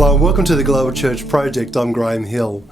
Hello and welcome to the Global Church Project. I'm Graham Hill.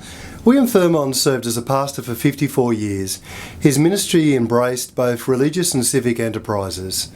William Thurmond served as a pastor for 54 years. His ministry embraced both religious and civic enterprises.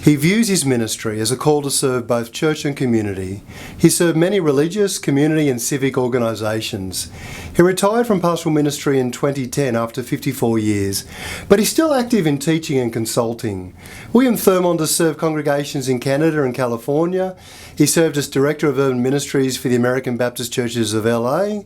He views his ministry as a call to serve both church and community. He served many religious, community and civic organisations. He retired from pastoral ministry in 2010 after 54 years, but he's still active in teaching and consulting. William Thurmond has served congregations in Canada and California. He served as Director of Urban Ministries for the American Baptist Churches of LA,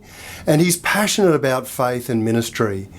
and he's passionate about faith and ministry.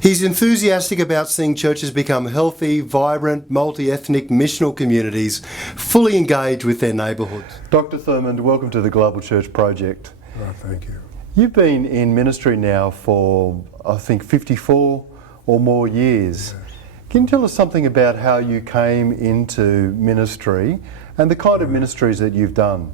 He's enthusiastic about seeing churches become healthy, vibrant, multi-ethnic, missional communities, fully engaged with their neighbourhoods. Dr. Thurmond, welcome to the Global Church Project. Oh, thank you. You've been in ministry now for, I think, 54 or more years. Yes. Can you tell us something about how you came into ministry and the kind of ministries that you've done?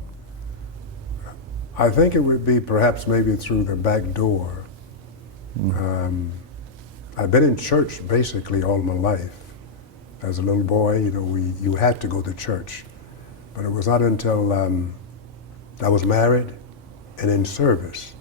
I think it would be perhaps maybe through the back door. I've been in church basically all my life. As a little boy, you had to go to church. But it was not until I was married and in service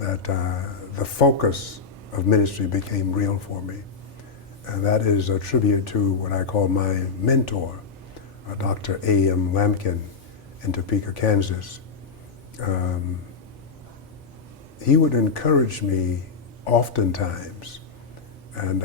that the focus of ministry became real for me. And that is a tribute to what I call my mentor, Dr. A.M. Lampkin in Topeka, Kansas. He would encourage me oftentimes. And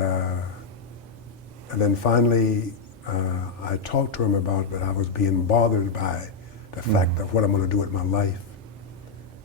then finally, I talked to him about that I was being bothered by the fact of what I'm going to do with my life.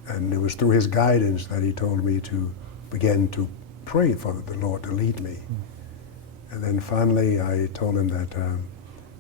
And it was through his guidance that he told me to begin to pray for the Lord to lead me. And then finally, I told him that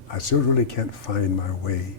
I still really can't find my way.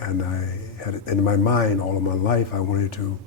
And I had it in my mind all of my life, I wanted to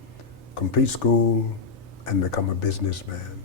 complete school and become a businessman.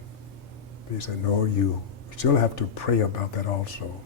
He said, no, you still have to pray about that also.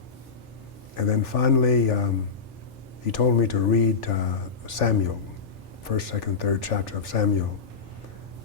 And then finally, he told me to read Samuel, 1st, 2nd, 3rd chapter of Samuel,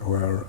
where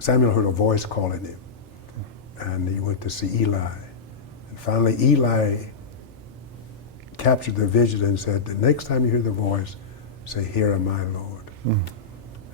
Samuel heard a voice calling him. And he went to see Eli. And finally, Eli captured the vision and said, the next time you hear the voice, say, here am I, Lord.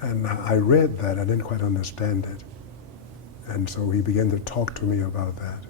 And I read that, I didn't quite understand it. And so he began to talk to me about that.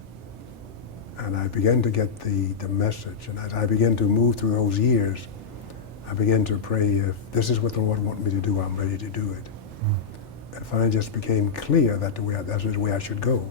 And I began to get the message. And as I began to move through those years, I began to pray, if this is what the Lord wants me to do, I'm ready to do it. And finally it just became clear that that's the way I should go.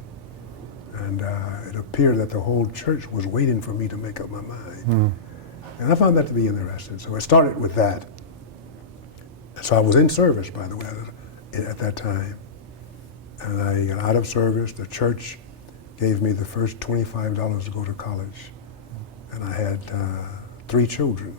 And it appeared that the whole church was waiting for me to make up my mind. And I found that to be interesting. So it started with that. So I was in service, by the way, at that time. And I got out of service. The church gave me the first $25 to go to college. And I had 3 children.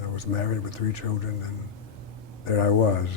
I was married with 3 children, and there I was.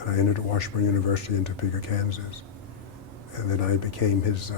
And I entered Washburn University in Topeka, Kansas. And then I became his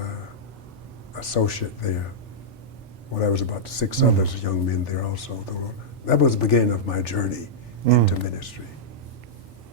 associate there. Well, there was about 6 other young men there also. That was the beginning of my journey into ministry.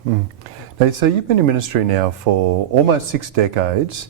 Now, so you've been in ministry now for almost 6 decades.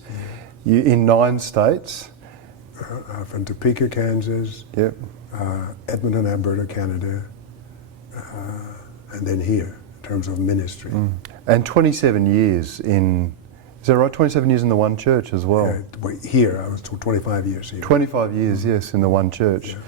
You're in 9 states. From Topeka, Kansas, Edmonton, Alberta, Canada, and then here, in terms of ministry. And 27 years in, is that right, 27 years in the one church as well? Here, I was 25 years here. 25 years, yes, in the one church. Yeah.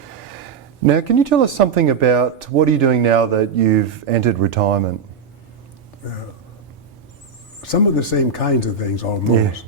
Now, can you tell us something about what are you doing now that you've entered retirement? Some of the same kinds of things, almost.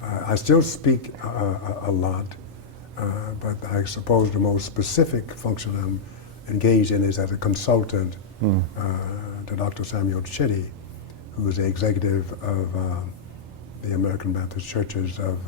I still speak a lot, but I suppose the most specific function I'm engaged in is as a consultant to Dr. Samuel Chetty, who is the executive of the American Baptist Churches of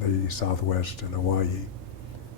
the Southwest and Hawaii.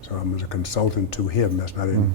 So I'm as a consultant to him. That's not an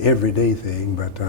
everyday thing, but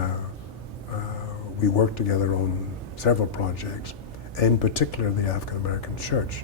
we work together on several projects, in particular the African-American church.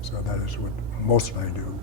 So that is what most I do.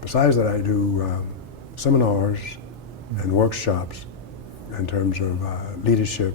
Besides that, I do seminars and workshops in terms of leadership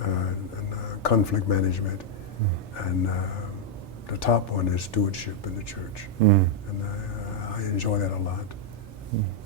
and conflict management. And the top one is stewardship in the church. And I enjoy that a lot.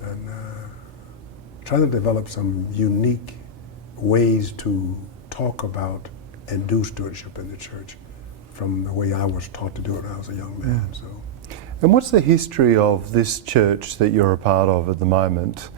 And try to develop some unique ways to talk about and do stewardship in the church from the way I was taught to do it when I was a young man. So. And what's the history of this church that you're a part of at the moment?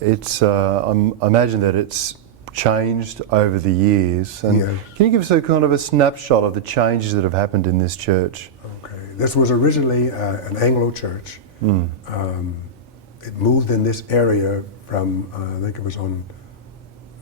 Okay. It's, I imagine that it's changed over the years. And Yes. Can you give us a kind of a snapshot of the changes that have happened in this church? Okay. This was originally an Anglo church. It moved in this area from, I think it was on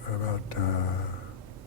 about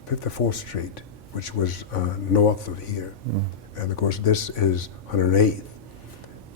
54th Street, which was north of here. And of course this is 108th.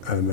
And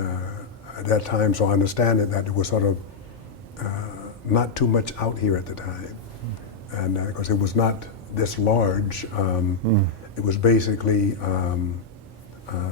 at that time, so I understand that it was sort of not too much out here at the time. And because it was not this large, it was basically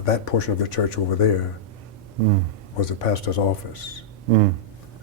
that portion of the church over there was the pastor's office.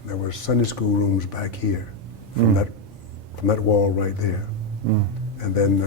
There were Sunday school rooms back here from that wall right there. And then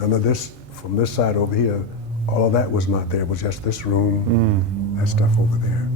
none of this, from this side over here, all of that was not there. It was just this room, that stuff over there.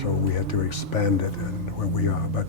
So we had to expand it and where we are. But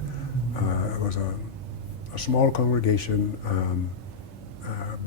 it was a small congregation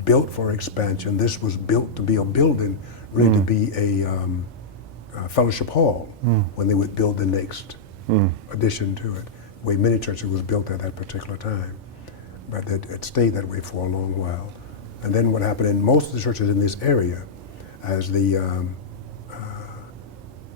built for expansion. This was built to be a building, really to be a fellowship hall when they would build the next addition to it. The way many churches was built at that particular time. But it stayed that way for a long while. And then what happened in most of the churches in this area, as the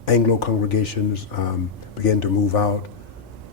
Anglo congregations began to move out,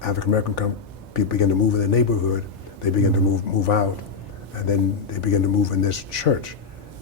African-American people began to move in the neighborhood, they began to move out, and then they began to move in this church.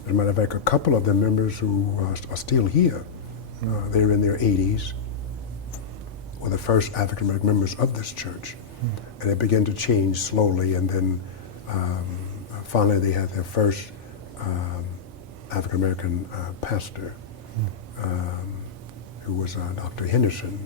As a matter of fact, a couple of the members who are still here, they're in their 80s, were the first African-American members of this church. And it began to change slowly, and then finally they had their first African-American pastor, who was Dr. Henderson,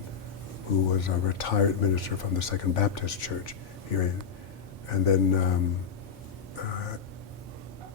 who was a retired minister from the Second Baptist Church here. And then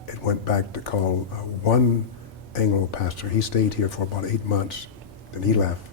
it went back to call one Anglo pastor. He stayed here for about 8 months, then he left.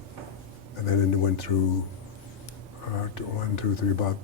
And then it went through 1, 2, 3, about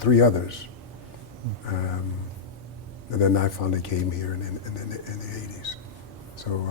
3 others. And then I finally came here in the 80s. So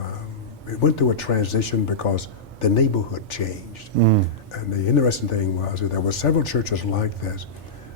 it went through a transition because the neighborhood changed. And the interesting thing was that there were several churches like this,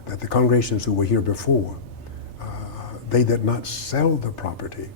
that the congregations who were here before, they did not sell the property.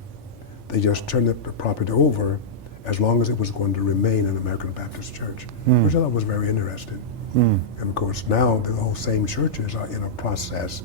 They just turned the property over as long as it was going to remain an American Baptist church, which I thought was very interesting. And of course now the whole same churches are in a process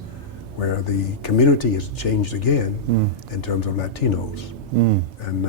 where the community has changed again in terms of Latinos. And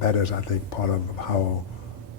that is, I think, part of how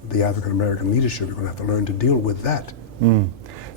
the African-American leadership are going to have to learn to deal with that.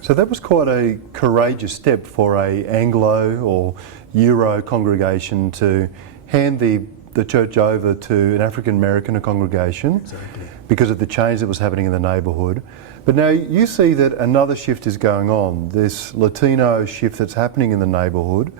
So that was quite a courageous step for a Anglo or Euro congregation to hand the church over to an African-American congregation. Exactly. Because of the change that was happening in the neighbourhood. But now you see that another shift is going on, this Latino shift that's happening in the neighbourhood.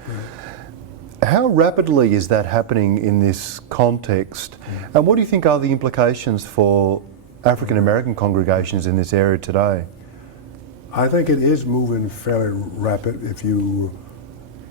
How rapidly is that happening in this context? And what do you think are the implications for African-American congregations in this area today? I think it is moving fairly rapid. If you,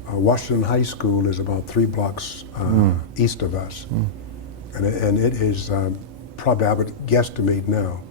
Washington High School is about 3 blocks east of us. And it is probably, I would guesstimate now,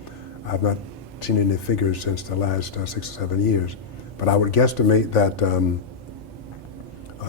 I've not seen any figures since the last 6 or 7 years, but I would guesstimate that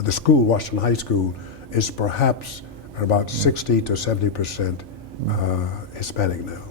the school, Washington High School, is perhaps at about 60 to 70% Hispanic now.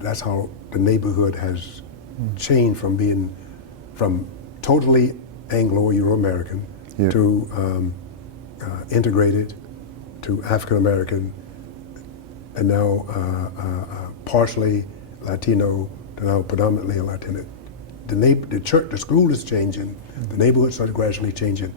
That's how the neighborhood has changed from being totally Anglo Euro-American to integrated to African-American, and now partially Latino to now predominantly Latino. The church, the school is changing. The neighborhood started gradually changing,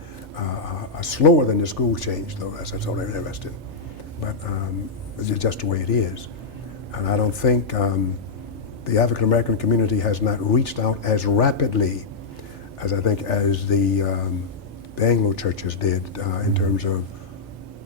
slower than the school changed, though. That's all they're interested in. But it's just the way it is. And I don't think the African American community has not reached out as rapidly as I think as the Anglo churches did in terms of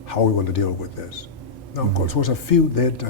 how we want to deal with this. Now, of course, there was a few that,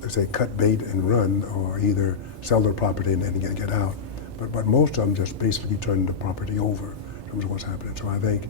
let's say, cut bait and run, or either sell their property and then get out. But most of them just basically turned the property over in terms of what's happening. So I think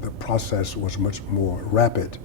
the process was much more rapid.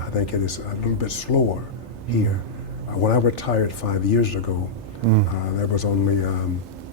I think it is a little bit slower here. When I retired 5 years ago, there was only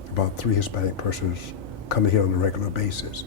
about 3 Hispanic persons coming here on a regular basis.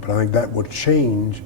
But I think that would change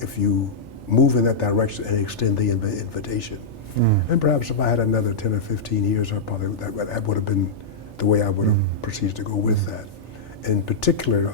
if you move in that direction and extend the invitation. And perhaps if I had another 10 or 15 years, that would have been the way I would have proceeded to go with that. In particular,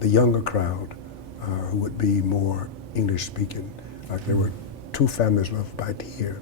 the younger crowd who would be more English speaking. Like there were 2 families left right here.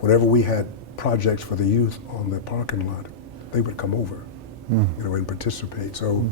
Whenever we had projects for the youth on the parking lot, they would come over, and participate. So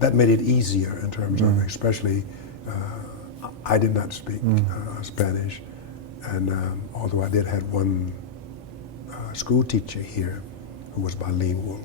that made it easier in terms of, especially, I did not speak Spanish, and although I did have one school teacher here who was bilingual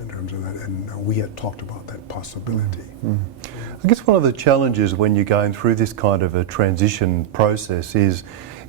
in terms of that, and we had talked about that possibility. I guess one of the challenges when you're going through this kind of a transition process is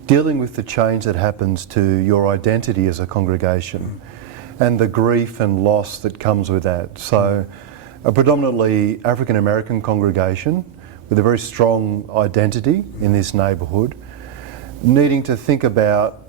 dealing with the change that happens to your identity as a congregation and the grief and loss that comes with that. So a predominantly African-American congregation with a very strong identity in this neighbourhood, needing to think about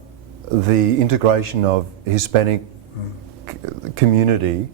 the integration of Hispanic community.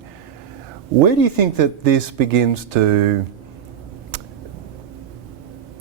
Where do you think that this begins to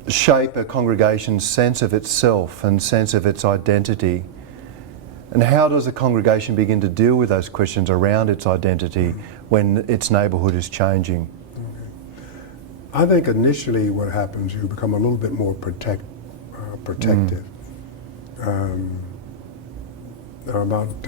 shape a congregation's sense of itself and sense of its identity? And how does a congregation begin to deal with those questions around its identity when its neighbourhood is changing? I think initially what happens, you become a little bit more protective. About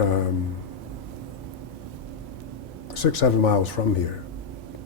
6-7 miles from here,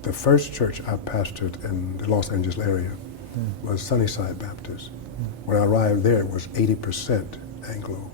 the first church I pastored in the Los Angeles area was Sunnyside Baptist. When I arrived there, it was 80% Anglo.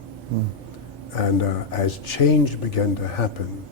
And as change began to happen,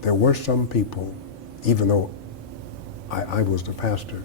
there were some people, even though I was the pastor,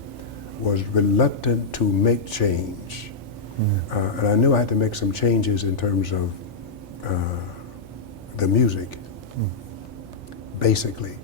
was reluctant to make change. And I knew I had to make some changes in terms of the music, basically.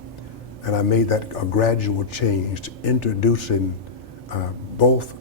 And I made that a gradual change to introducing both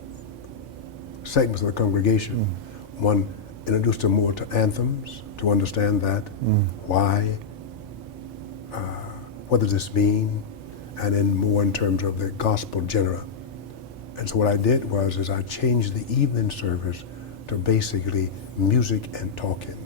segments of the congregation. One, introduced them more to anthems, to understand that, why, what does this mean, and then more in terms of the gospel genre. And so what I did was I changed the evening service to basically music and talking.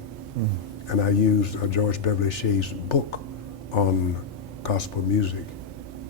And I used George Beverly Shea's book on gospel music.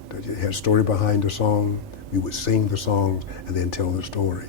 That it had a story behind the song, we would sing the songs and then tell the story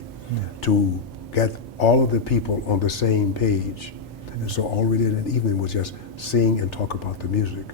to get all of the people on the same page. And so all we did in the evening was just sing and talk about the music,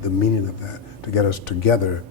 the meaning of that, to get us together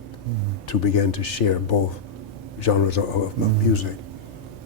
to begin to share both genres of music.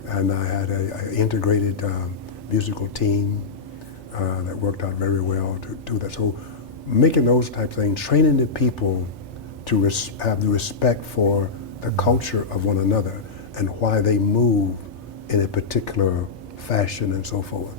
And I had an integrated musical team that worked out very well to do that. So making those type of things, training the people to have the respect for the culture of one another and why they move in a particular fashion and so forth,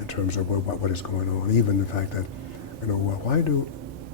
in terms of what is going on. Even the fact that, well, why do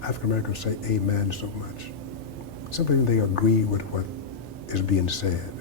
African Americans say amen so much? Simply they agree with what is being said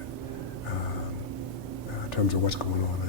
in terms of what's going on.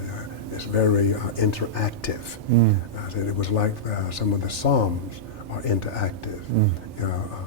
It's very interactive. It was like some of the Psalms are interactive,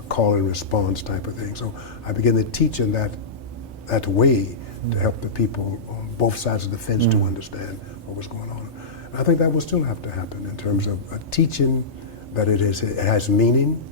call and response type of thing. So I began to teach in that way to help the people on both sides of the fence to understand what was going on. And I think that will still have to happen in terms of teaching that it has meaning,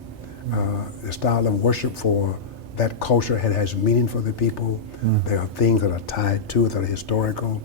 the style of worship for that culture has meaning for the people. There are things that are tied to it that are historical,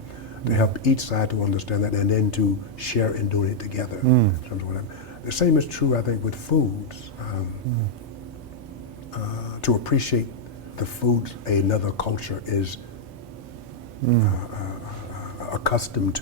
to help each side to understand that and then to share in doing it together. In terms of whatever. The same is true, I think, with foods. To appreciate the foods another culture is accustomed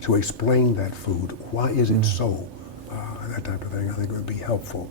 to explain that food. Why is it so? That type of thing, I think would be helpful.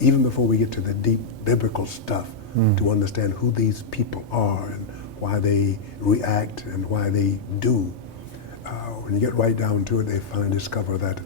Even before we get to the deep biblical stuff, to understand who these people are and why they react and why they do. When you get right down to it, they finally discover that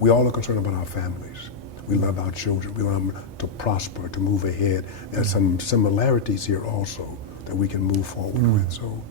we all are concerned about our families. We love our children. We want them to prosper, to move ahead. There's some similarities here also that we can move forward with. So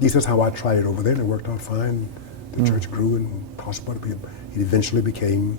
this is how I tried it over there, and it worked out fine. The church grew and prospered. It eventually became,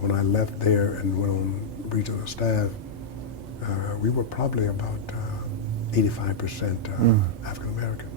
when I left there and went on regional staff, we were probably about 85% African American.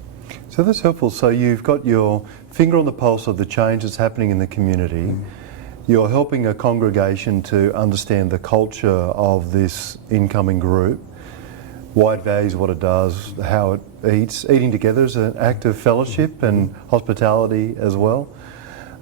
So that's helpful. So you've got your finger on the pulse of the change that's happening in the community. You're helping a congregation to understand the culture of this incoming group, why it values what it does, how it eats. Eating together is an act of fellowship and hospitality as well.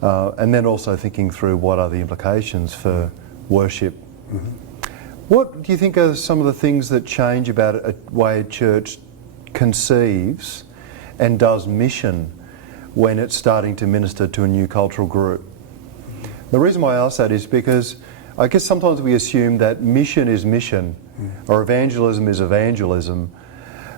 And then also thinking through what are the implications for worship. What do you think are some of the things that change about a way a church conceives and does mission when it's starting to minister to a new cultural group? The reason why I ask that is because I guess sometimes we assume that mission is mission or evangelism is evangelism,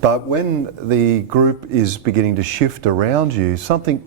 but when the group is beginning to shift around you, something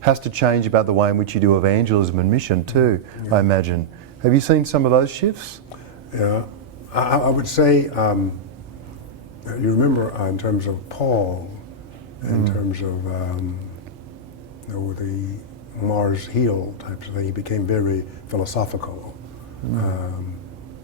has to change about the way in which you do evangelism and mission too, I imagine. Have you seen some of those shifts? Yeah, I would say, you remember in terms of Paul, in terms of the Mars Hill types of thing, he became very philosophical.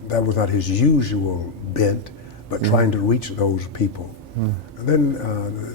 That was not his usual bent, but trying to reach those people. And then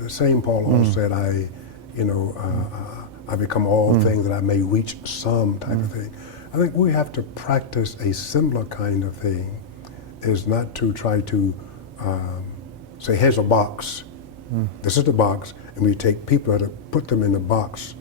the same Paul also said, I become all things that I may reach some type of thing. I think we have to practice a similar kind of thing, is not to try to say, here's a box, this is the box, and we take people to put them in the box,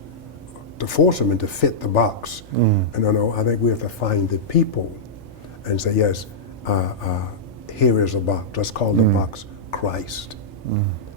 to force them into fit the box. And I think we have to find the people and say, yes, here is a box. Let's call the box Christ.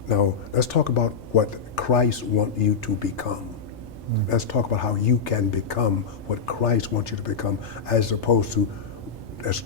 Now, let's talk about what Christ wants you to become. Let's talk about how you can become what Christ wants you to become, as opposed to as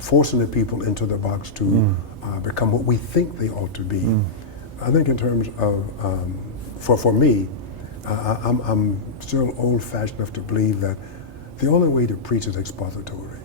forcing the people into the box to become what we think they ought to be. I think in terms of, for me, I'm still old-fashioned enough to believe that the only way to preach is expository.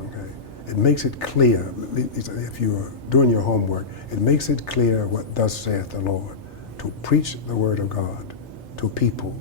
Okay, it makes it clear. If you're doing your homework, it makes it clear what thus saith the Lord. To preach the word of God to people,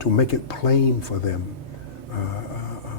to make it plain for them,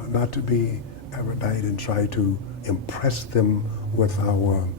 not to be erudite and try to impress them with our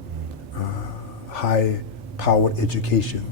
high-powered education,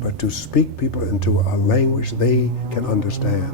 but to speak people into a language they can understand,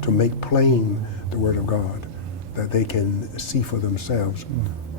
to make plain the Word of God, that they can see for themselves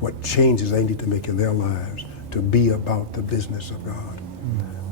what changes they need to make in their lives to be about the business of God.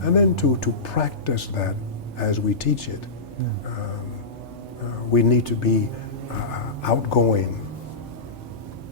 And then to practice that as we teach it. We need to be outgoing,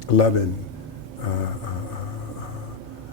loving.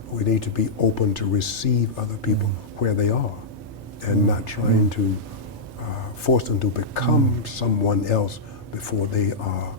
We need to be open to receive other people where they are, and not trying to force them to become someone else before they are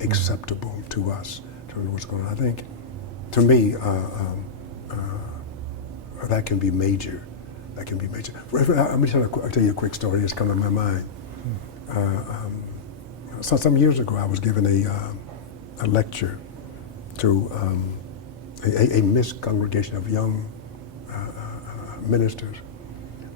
acceptable to us. To what's going on. I think, to me, that can be major. That can be major. Let me tell you a quick story that's come to my mind. So some years ago, I was given a lecture to a mixed congregation of young ministers.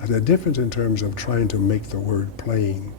The difference in terms of trying to make the word plain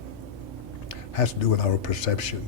has to do with our perception.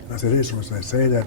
And I said, this was, I say that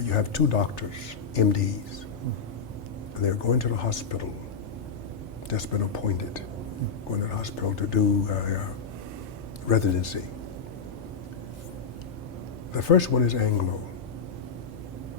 you have two doctors, MDs, and they're going to the hospital, just been appointed, going to the hospital to do residency. The first one is Anglo.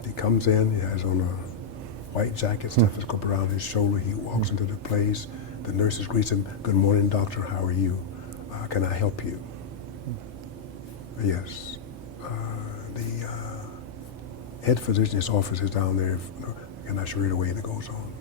He comes in, he has on a white jacket, stethoscope around his shoulder. He walks into the place. The nurses greet him, "Good morning, doctor, how are you? Can I help you?" Yes. The head physician's office is down there, and I show it away, and it goes on.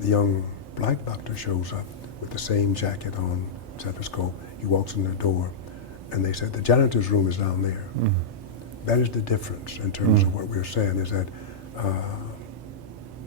The young black doctor shows up with the same jacket on, stethoscope. He walks in the door, and they said, the janitor's room is down there. That is the difference in terms of what we're saying, is that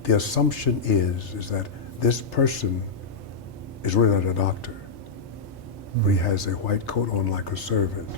the assumption is that this person is really not a doctor, but he has a white coat on like a servant,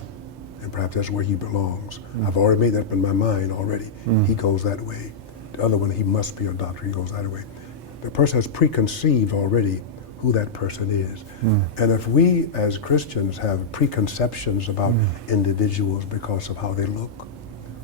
and perhaps that's where he belongs. I've already made that up in my mind already. He goes that way. The other one, he must be a doctor, he goes that way. The person has preconceived already who that person is. And if we as Christians have preconceptions about individuals because of how they look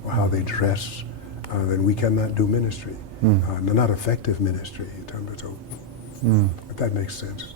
or how they dress, then we cannot do ministry. Not effective ministry in terms of, if that makes sense.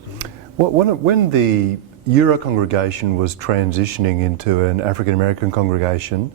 When the Euro congregation was transitioning into an African-American congregation,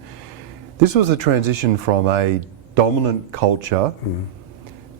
this was a transition from a dominant culture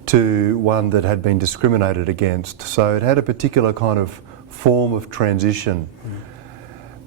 to one that had been discriminated against. So it had a particular kind of form of transition.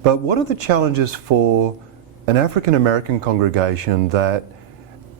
But what are the challenges for an African-American congregation that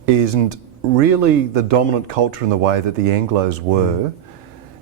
isn't really the dominant culture in the way that the Anglos were,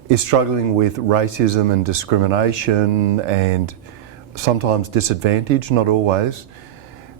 is struggling with racism and discrimination and sometimes disadvantage, not always,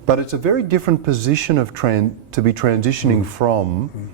but it's a very different position of to be transitioning from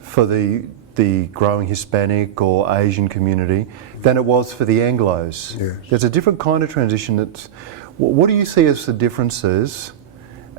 for the growing Hispanic or Asian community than it was for the Anglos. Yes. There's a different kind of transition. What do you see as the differences,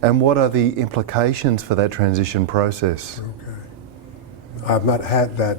and what are the implications for that transition process? Okay. I've not had that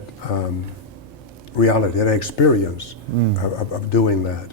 reality, that experience of doing that.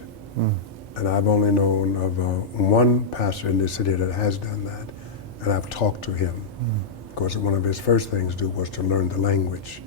And I've only known of one pastor in the city that has done that, and I've talked to him. Of course, one of his first things to do was to learn the language,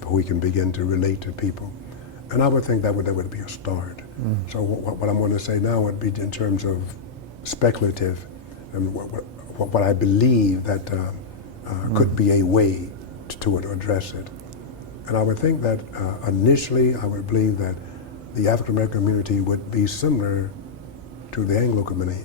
before he can begin to relate to people. And I would think that would be a start. So what I'm going to say now would be in terms of speculative, and what I believe that could be a way to address it. And I would think that initially I would believe that the African American community would be similar to the Anglo community.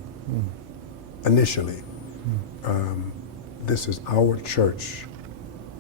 Initially. This is our church,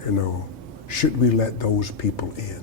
you know, should we let those people in?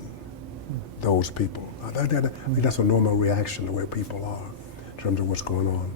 Those people. I think that's a normal reaction to where people are in terms of what's going on.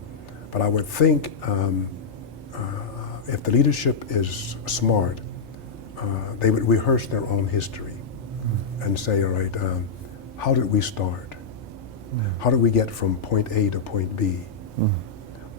But I would think if the leadership is smart, they would rehearse their own history and say, all right, how did we start? How did we get from point A to point B?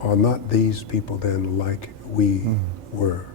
Are not these people then like we were?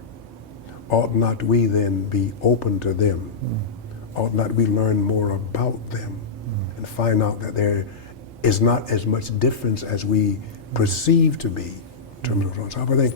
Ought not we then be open to them? Ought not we learn more about them and find out that there is not as much difference as we perceive to be in terms of, so I would think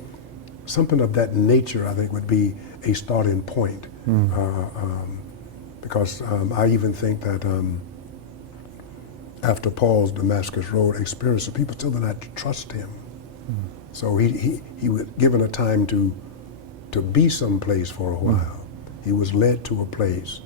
something of that nature, I think, would be a starting point. Because I even think that after Paul's Damascus Road experience, the people still did not trust him. So he was given a time to be someplace for a while. He was led to a place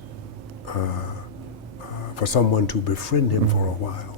for someone to befriend him for a while,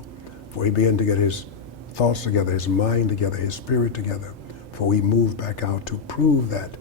for he began to get his thoughts together, his mind together, his spirit together, for he moved back out to prove that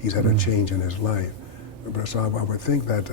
he's had a change in his life. So I would think that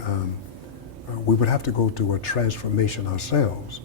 we would have to go through a transformation ourselves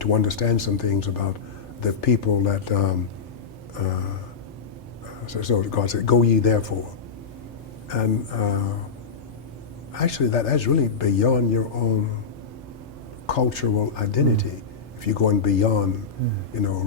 to understand some things about the people that, so God said, go ye therefore. And actually that's really beyond your own cultural identity. If you're going beyond, you know,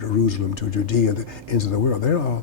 Jerusalem to Judea, into the world, there are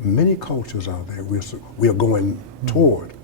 many cultures out there we are going toward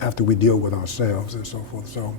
after we deal with ourselves and so forth. So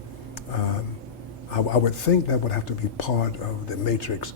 I would think that would have to be part of the matrix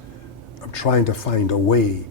of trying to find a way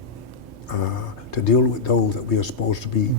to deal with those that we are supposed to be,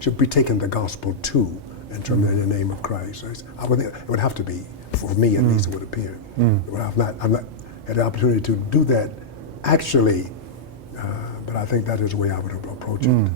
should be taking the gospel to in terms of the name of Christ. So I would think it would have to be, for me at least it would appear. But I've not had the opportunity to do that actually, but I think that is the way I would approach it.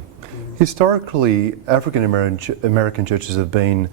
Historically, African American churches have been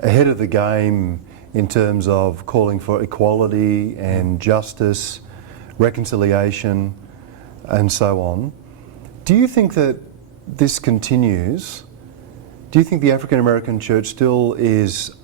ahead of the game in terms of calling for equality and justice, reconciliation, and so on. Do you think that this continues? Do you think the African American church still is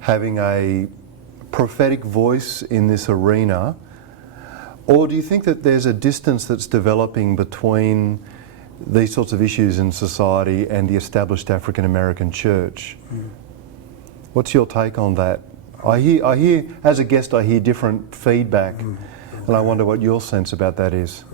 having a prophetic voice in this arena? Or do you think that there's a distance that's developing between these sorts of issues in society and the established African American church? What's your take on that? I hear, as a guest, I hear different feedback, and I wonder what your sense about that is.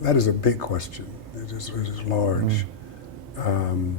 That is a big question. It is large. From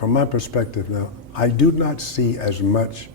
my perspective now, I do not see as much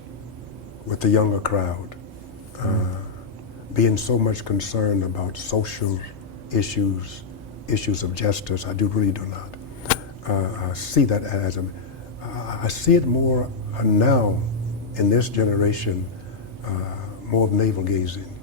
with the younger crowd being so much concerned about social issues of justice. I really do not. I see that as I see it more now in this generation, more of navel gazing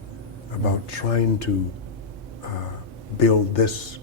about trying to build this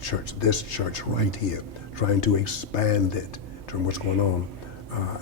church right here, trying to expand it from what's going on.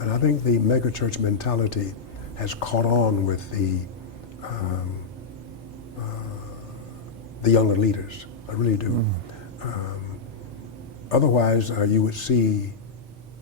And I think the megachurch mentality has caught on with the younger leaders. I really do. Otherwise, you would see,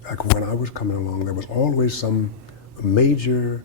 like when I was coming along, there was always some major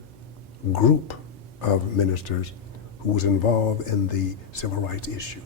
group of ministers who was involved in the civil rights issue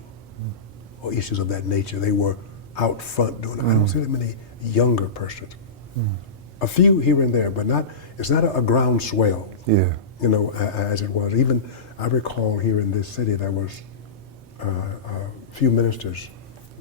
or issues of that nature. They were out front doing it. I don't see that many younger persons. A few here and there, but it's not a groundswell, Yeah. As it was. Even I recall here in this city there was a few ministers,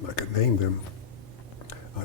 I could name them,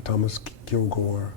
Thomas Kilgore,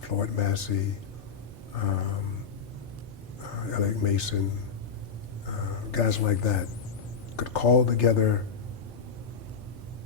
Floyd Massey, Alec Mason, guys like that, could call together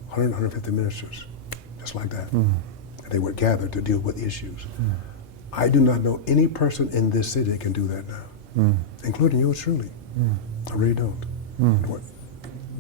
100, 150 ministers, just like that. And they would gather to deal with issues. I do not know any person in this city that can do that now, including yours truly. I really don't.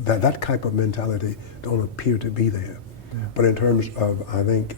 That type of mentality don't appear to be there. Yeah. But in terms of, I think,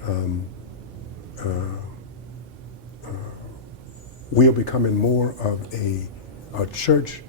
we are becoming more of a church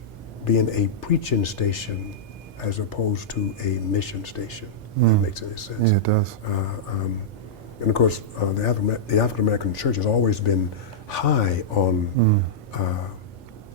being a preaching station as opposed to a mission station. If that makes any sense. Yeah, it does. And of course, the African-American church has always been high on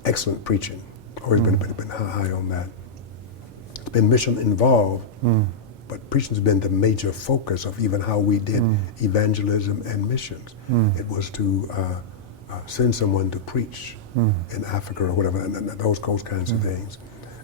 excellent preaching. Always been high on that. It's been mission involved, but preaching has been the major focus of even how we did evangelism and missions. It was to send someone to preach in Africa or whatever, and those kinds of things.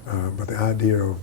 But the idea of,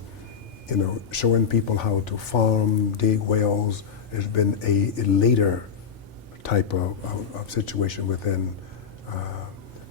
showing people how to farm, dig wells, has been a later type of situation within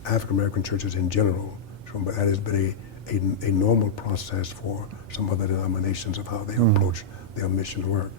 African-American churches in general. But that has been a normal process for some other denominations of how they approach their mission work.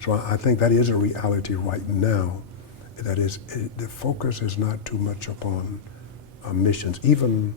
So I think that is a reality right now. That is, the focus is not too much upon missions, even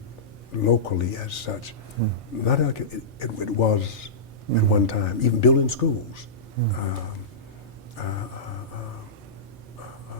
locally as such. Not like it was at one time, even building schools.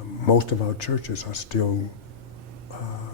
Most of our churches are still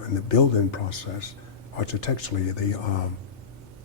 in the building process. Architecturally, they are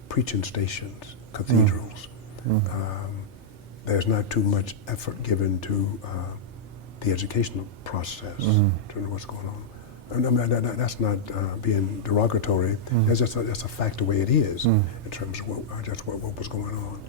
preaching stations, cathedrals. There's not too much effort given to the educational process to know what's going on. And I mean, that's not being derogatory. That's a fact the way it is in terms of what was going on.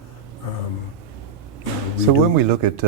So when we look at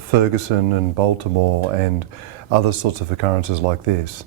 Ferguson and Baltimore and other sorts of occurrences like this,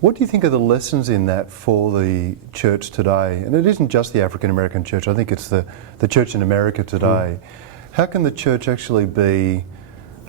what do you think are the lessons in that for the church today? And it isn't just the African American church, I think it's the church in America today. How can the church actually be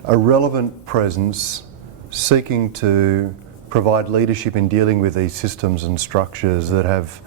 a relevant presence seeking to provide leadership in dealing with these systems and structures that have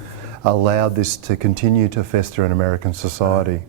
allowed this to continue to fester in American society?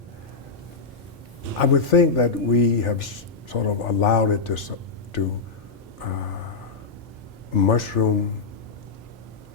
I would think that we have sort of allowed it to mushroom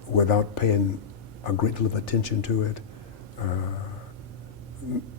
without paying a great deal of attention to it,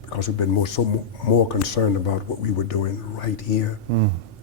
because we've been more concerned about what we were doing right here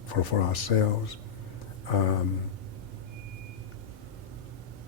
for ourselves.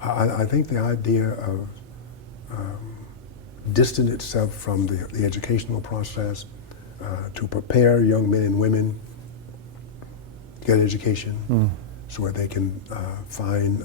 I think the idea of distancing itself from the educational process to prepare young men and women to get an education so that they can find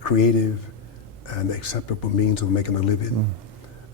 creative and acceptable means of making a living,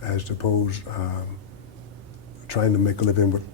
as opposed trying to make a living with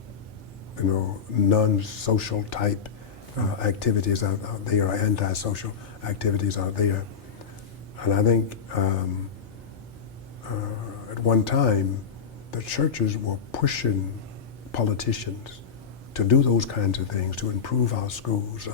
non-social type activities out there, or anti-social activities out there. And I think at one time the churches were pushing politicians to do those kinds of things, to improve our schools,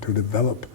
to develop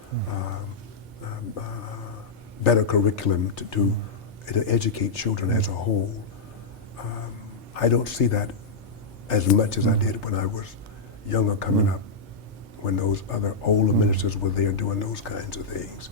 better curriculum to educate children as a whole. I don't see that as much as I did when I was younger coming up, when those other older ministers were there doing those kinds of things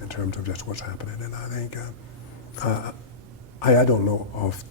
in terms of just what's happening. And I think, I don't know off the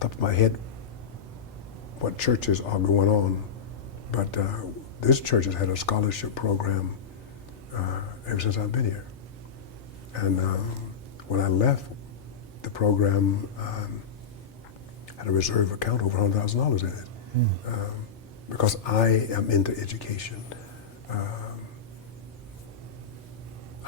top of my head what churches are going on, but this church has had a scholarship program ever since I've been here. And when I left, the program had a reserve account over $100,000 in it, because I am into education.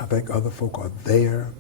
I think other folk are there,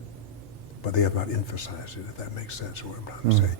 but they have not emphasized it, if that makes sense, what I'm trying to say.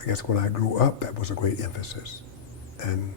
I guess when I grew up, that was a great emphasis. And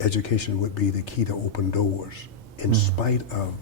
education would be the key to open doors in spite of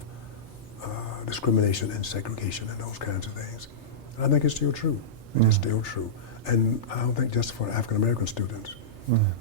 discrimination and segregation and those kinds of things. And I think it's still true. It's still true. And I don't think just for African-American students.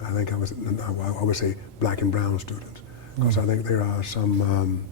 I think I would say black and brown students, because I think there are some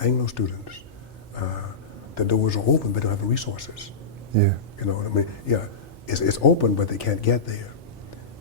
Anglo students. The doors are open, but they don't have the resources. Yeah. You know what I mean? Yeah, it's open, but they can't get there.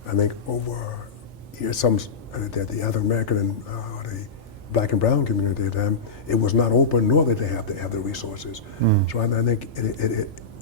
I think over here, the African-American and the black and brown community at the time, it was not open, nor did they have the resources. So I think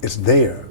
it's there,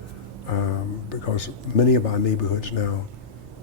because many of our neighborhoods now,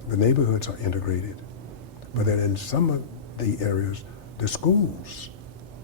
the neighborhoods are integrated, but then in some of the areas, the schools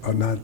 are not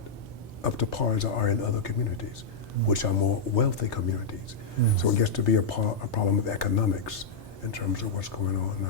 up to par as they are in other communities, which are more wealthy communities. So it gets to be a problem of economics in terms of what's going on.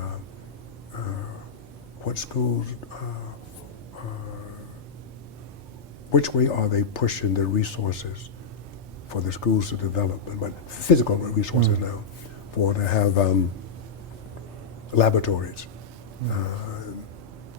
What schools, which way are they pushing the resources for the schools to develop, but physical resources now, for to have laboratories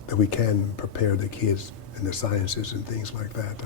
that we can prepare the kids in the sciences and things like that.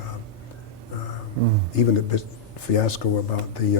Even the fiasco about the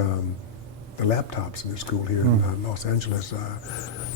laptops in the school here in Los Angeles,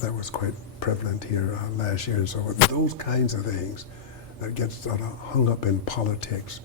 that was quite prevalent here last year. And so those kinds of things that get sort of hung up in politics,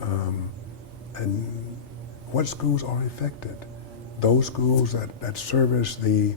and what schools are affected? Those schools that service the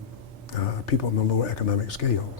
people on the lower economic scale.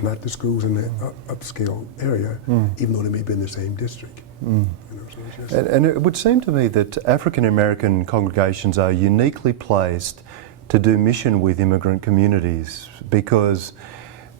Not the schools in the upscale area, even though they may be in the same district. And it would seem to me that African American congregations are uniquely placed to do mission with immigrant communities, because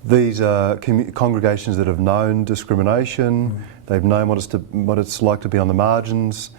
these are congregations that have known discrimination, they've known what it's like to be on the margins,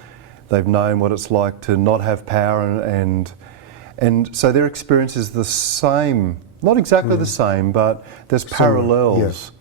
they've known what it's like to not have power, and so their experience is the same, not exactly the same, but there's parallels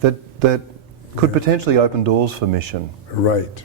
that could potentially open doors for mission. Right.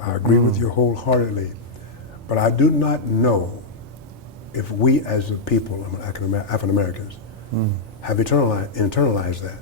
I agree with you wholeheartedly, but I do not know if we as a people, African Americans, have internalized that.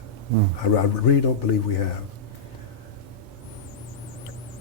I really don't believe we have,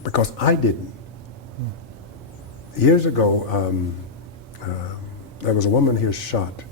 because I didn't. Years ago, there was a woman here shot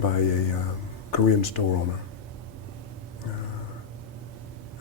by a Korean store owner,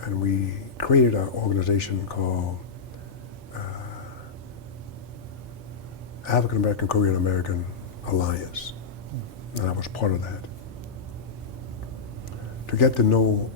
and we created an organization called African American Korean American Alliance, and I was part of that, to get to know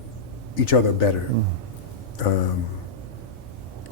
each other better.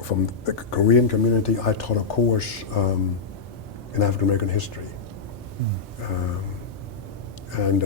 From the Korean community, I taught a course in African American history, and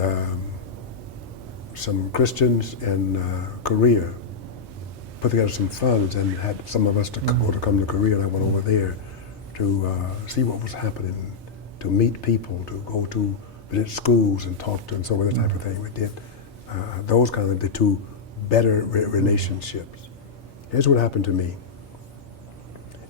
some Christians in Korea put together some funds and had some of us to come to Korea, and I went over there to see what was happening, to meet people, to go to visit schools and talk to, and some of that type of thing. We did those kind of the two better relationships. Here's what happened to me.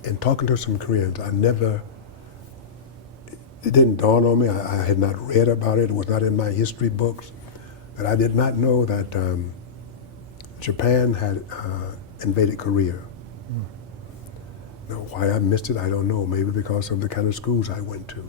In talking to some Koreans, it didn't dawn on me, I had not read about it was not in my history books, that I did not know that Japan had invaded Korea. Now, why I missed it, I don't know. Maybe because of the kind of schools I went to.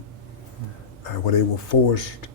where they were forced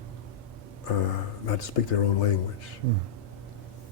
not to speak their own language,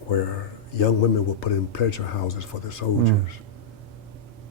where young women were put in pleasure houses for the soldiers.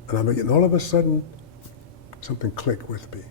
And I began, all of a sudden, something clicked with me,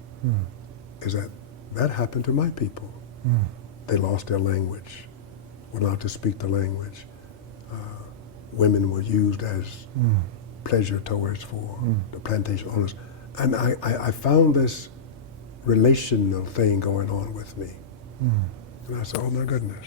is that happened to my people. They lost their language, were allowed to speak the language. Women were used as pleasure toys for the plantation owners. And I found this relational thing going on with me. And I said, oh my goodness.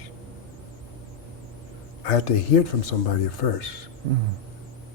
I had to hear it from somebody first.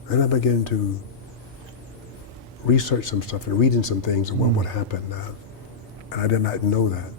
Then I began to research some stuff and reading some things of what happened. And I did not know that.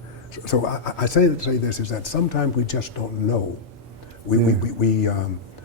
So I say to say this is that sometimes we just don't know. We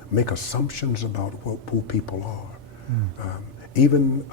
make assumptions about who people are. Even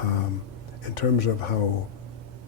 in terms of how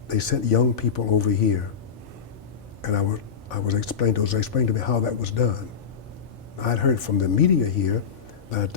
they sent young people over here, and I was explained to me how that was done. I'd heard from the media here that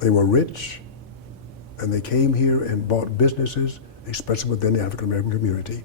they were rich, and they came here and bought businesses, especially within the African-American community,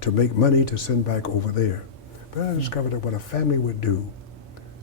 to make money to send back over there. But I discovered that what a family would do,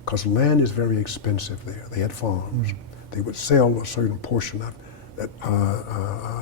because land is very expensive there. They had farms. They would sell a certain portion of that.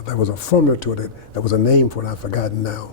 There was a formula to it. There was a name for it. I've forgotten now.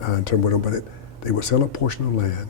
In terms of, but they would sell a portion of land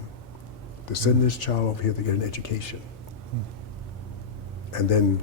to send this child over here to get an education, and then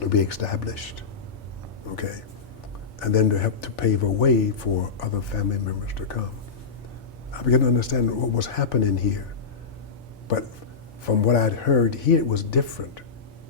to be established. Okay, and then to help to pave a way for other family members to come. I began to understand what was happening here, but from what I'd heard here, it was different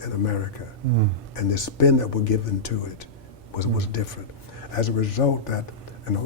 in America, and the spin that were given to it was different. As a result, that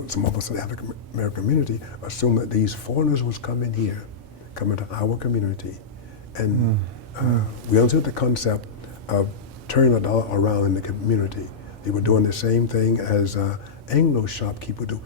some of us in the African American community assumed that these foreigners was coming here, coming to our community, and we understood the concept of turning a dollar around in the community. They were doing the same thing as Anglo shopkeepers do.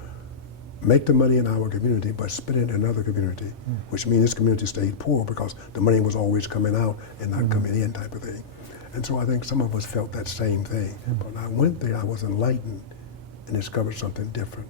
Make the money in our community, but spend it in another community, which means this community stayed poor because the money was always coming out and not coming in type of thing. And so I think some of us felt that same thing. But when I went there, I was enlightened and discovered something different.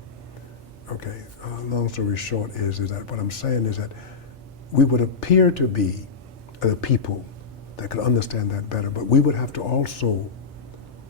Okay, long story short is that what I'm saying is that we would appear to be the people that could understand that better, but we would have to also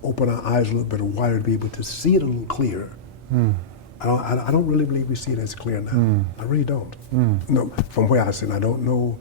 open our eyes a little bit wider to be able to see it a little clearer. I don't really believe we see it as clear now. I really don't. No, from where I sit, I don't know.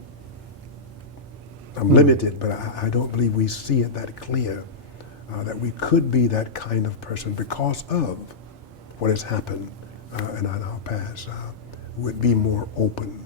I'm limited, but I don't believe we see it that clear, that we could be that kind of person because of what has happened in our past. Would be more open.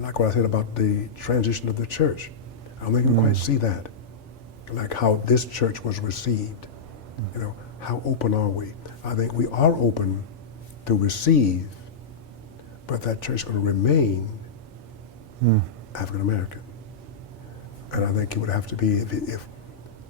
Like what I said about the transition of the church. I don't think we quite see that. Like how this church was received. You know, how open are we? I think we are open to receive, but that church is going to remain African American. And I think it would have to be if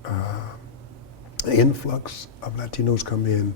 an influx of Latinos come in,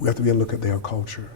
we have to be able to look at their culture.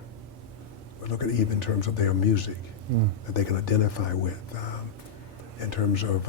We look at even in terms of their music that they can identify with. In terms of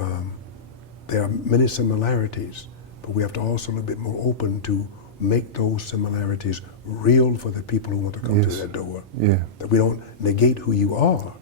there are many similarities, but we have to also be a little bit more open to make those similarities real for the people who want to come to that door. That we don't negate who you are,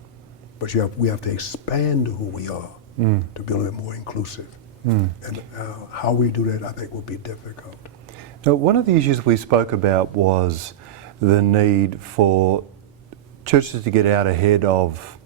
but we have to expand who we are to be a little bit more inclusive. And how we do that, I think, will be difficult. Now, one of the issues we spoke about was the need for churches to get out ahead of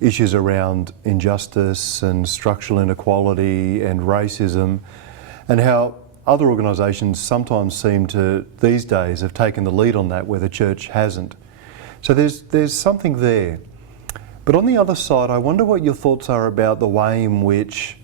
issues around injustice and structural inequality and racism, and how other organisations sometimes seem to, these days, have taken the lead on that where the church hasn't. So there's something there. But on the other side, I wonder what your thoughts are about the way in which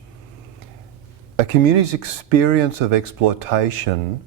a community's experience of exploitation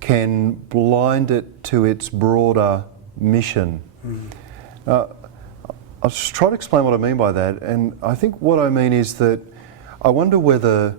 can blind it to its broader mission. I'll just try to explain what I mean by that, and I think what I mean is that I wonder whether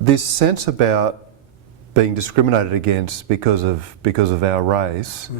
this sense about being discriminated against because of our race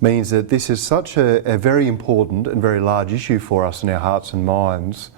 means that this is such a very important and very large issue for us in our hearts and minds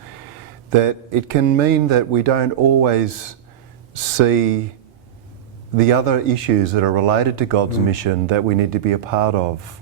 that it can mean that we don't always see the other issues that are related to God's mission that we need to be a part of.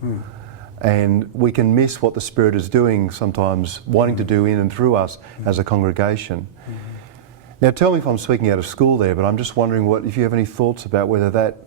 And we can miss what the Spirit is doing sometimes, wanting to do in and through us as a congregation. Now tell me if I'm speaking out of school there, but I'm just wondering if you have any thoughts about whether that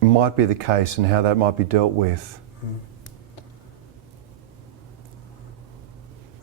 might be the case and how that might be dealt with.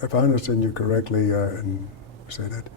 If I understand you correctly, and say that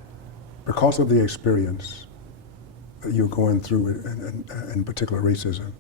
because of the experience that you're going through in particular racism,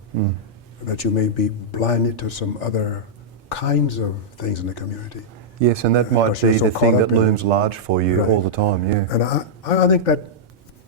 that you may be blinded to some other kinds of things in the community. Yes, and that might be the thing that looms large for you all the time, yeah. And I think that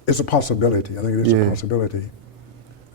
is a possibility. I think it is a possibility.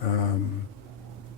And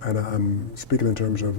I'm speaking in terms of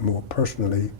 more personally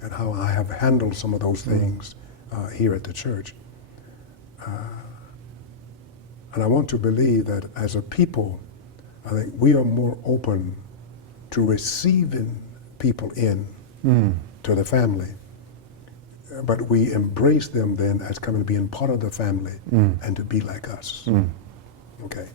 and how I have handled some of those things here at the church. And I want to believe that as a people, I think we are more open to receiving people in to the family, but we embrace them then as coming to being part of the family and to be like us. Okay,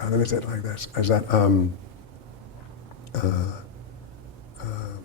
let me say it like this: as that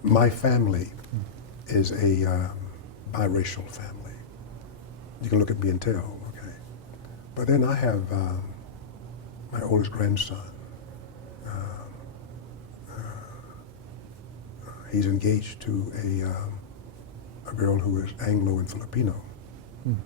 my family is a biracial family. You can look at me and tell. Okay, but then I have my oldest grandson. He's engaged to a girl who is Anglo and Filipino. And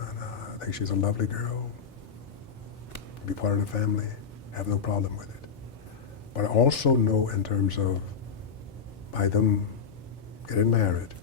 I think she's a lovely girl, be part of the family, have no problem with it. But I also know in terms of by them getting married,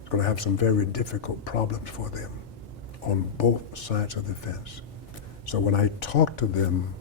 it's going to have some very difficult problems for them on both sides of the fence. So when I talk to them,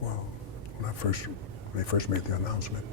well, when they first made the announcement,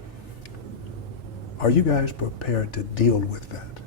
are you guys prepared to deal with that?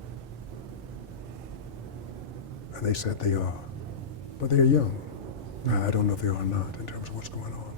And they said they are, but they're young. I don't know if they are or not in terms of what's going on.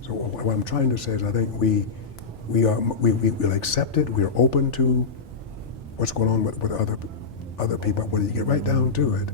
So what I'm trying to say is I think we'll accept it, we're open to what's going on with other people. But when you get right down to it,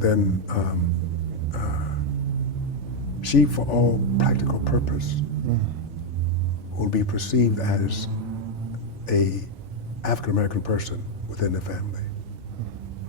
then she, for all practical purpose, will be perceived as a African-American person within the family.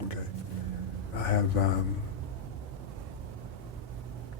Okay. I have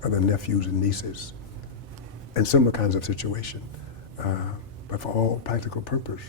other nephews and nieces in similar kinds of situation. But for all practical purpose,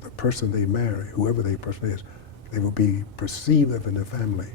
the person they marry, whoever the person is, they will be perceived within the family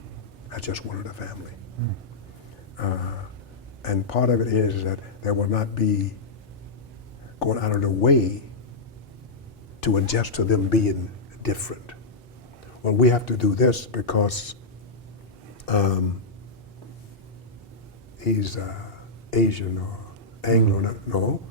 as just one of the family. And part of it is that there will not be going out of the way to adjust to them being different. Well, we have to do this because he's Asian or Anglo. No,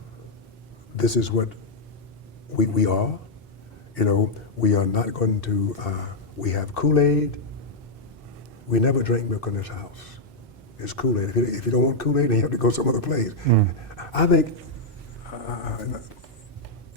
this is what we are. You know, we are not going to, we have Kool-Aid. We never drink milk in this house. It's Kool-Aid. If you don't want Kool-Aid, then you have to go some other place. I think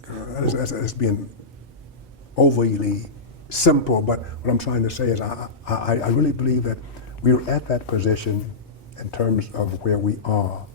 that's being overly simple, but what I'm trying to say is I really believe that we're at that position in terms of where we are.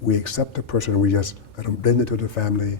We accept the person and we just let them blend into the family,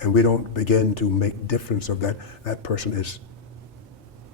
and we don't begin to make difference of that person is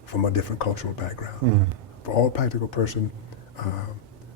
from a different cultural background. For all practical person,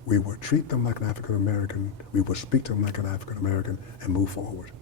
we will treat them like an African American, we will speak to them like an African American and move forward.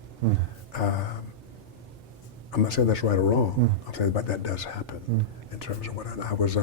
I'm not saying that's right or wrong. I'm saying but that does happen in terms of what I was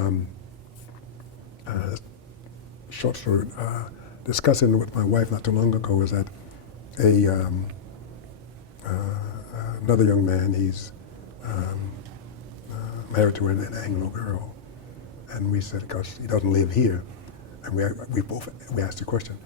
short story discussing with my wife not too long ago is that another young man, he's married to an Anglo girl, and we said, because he doesn't live here, and we asked the question,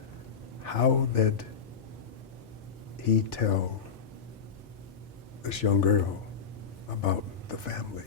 how did he tell this young girl about the family,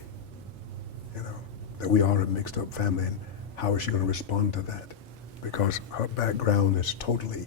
you know, that we are a mixed up family, and how is she going to respond to that? Because her background is totally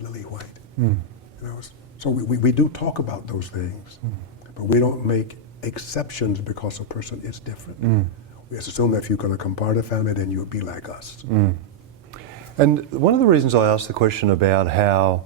lily white. You know, so we do talk about those things, but we don't make exceptions because a person is different. We assume that if you're going to come part of the family, then you'll be like us. And one of the reasons I asked the question about how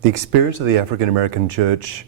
the experience of the African American church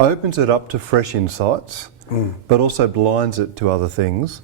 opens it up to fresh insights but also blinds it to other things,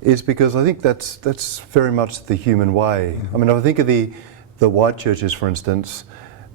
is because I think that's very much the human way. I mean, I think of the white churches, for instance,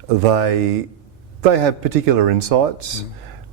they have particular insights,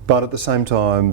but at the same time,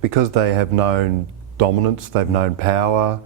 because they have known dominance, they've known power,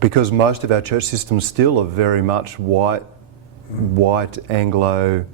because most of our church systems still are very much white Anglo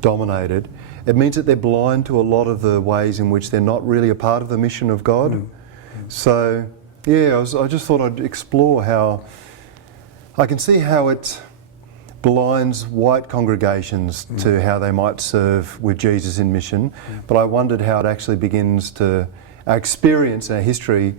dominated, it means that they're blind to a lot of the ways in which they're not really a part of the mission of God. So, yeah, I just thought I'd explore how I can see how it blinds white congregations to how they might serve with Jesus in mission, but I wondered how it actually begins to, our experience, our history,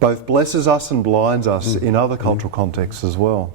both blesses us and blinds us in other cultural contexts as well.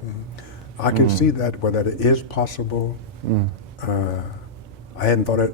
I can see that, where that it is possible. I hadn't thought it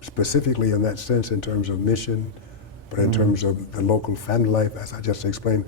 specifically in that sense in terms of mission, but in terms of the local family life, as I just explained,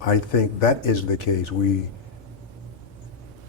I think that is the case. We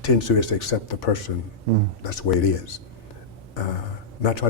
tend to just accept the person, that's the way it is. Not try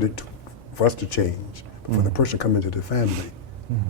for us to change, but for the person coming into the family,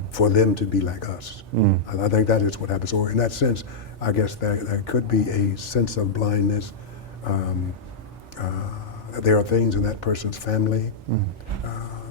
for them to be like us. And I think that is what happens. So in that sense, I guess there could be a sense of blindness. There are things in that person's family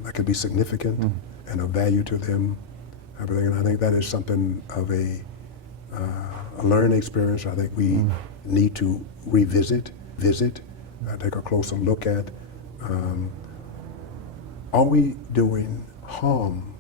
that could be significant and of value to them. Everything, and I think that is something of a learning experience. I think we need to revisit, take a closer look at. Are we doing harm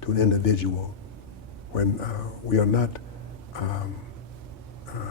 to an individual when we are not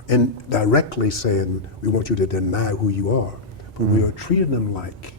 indirectly saying we want you to deny who you are, but we are treating them like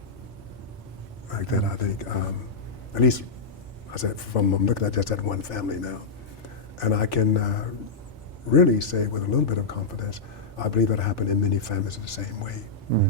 that? I think, at least, I said, I'm looking at just that one family now, and I can really say with a little bit of confidence, I believe that happened in many families the same way.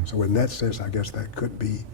So in that sense, I guess that could be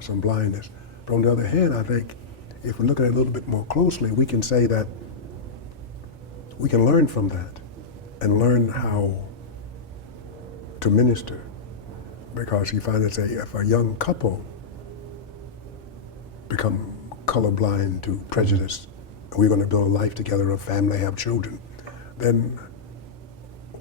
some blindness. But on the other hand, I think if we look at it a little bit more closely, we can say that we can learn from that and learn how to minister. Because you find that if a young couple become colorblind to prejudice, and we're going to build a life together, a family, have children, then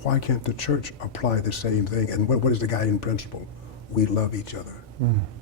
why can't the church apply the same thing? And what is the guiding principle? We love each other.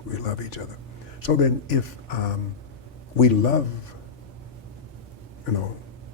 We love each other. So then if we love,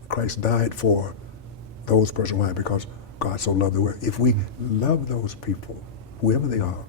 Christ died for those persons. Why? Because God so loved the world. If we love those people, whoever they are,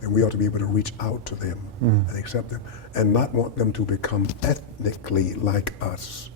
then we ought to be able to reach out to them and accept them and not want them to become ethnically like us,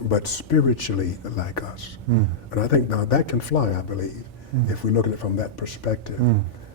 but spiritually like us. And I think now that can fly, I believe, if we look at it from that perspective.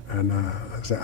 And I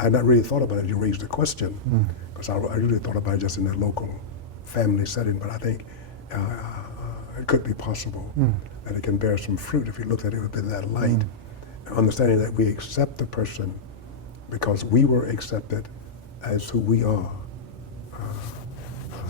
had not really thought about it. You raised the question, because I really thought about it just in that local family setting, but I think it could be possible that it can bear some fruit if you looked at it in that light, understanding that we accept the person because we were accepted as who we are,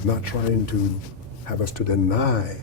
not trying to have us to deny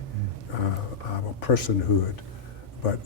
our personhood, but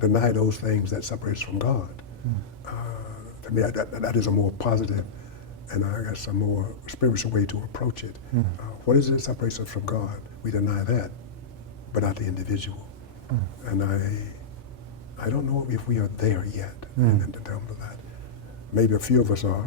deny those things that separate us from God. To me, that is a more positive and I guess a more spiritual way to approach it. What is it that separates us from God? We deny that, but not the individual. And I don't know if we are there yet in terms of that. Maybe a few of us are,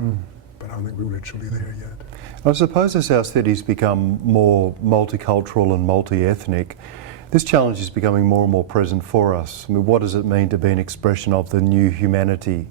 but I don't think we're really truly there yet. I suppose as our cities become more multicultural and multi-ethnic, this challenge is becoming more and more present for us. I mean, what does it mean to be an expression of the new humanity,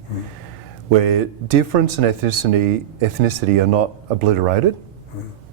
where difference and ethnicity are not obliterated?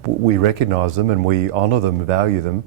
We recognise them and we honour them, value them,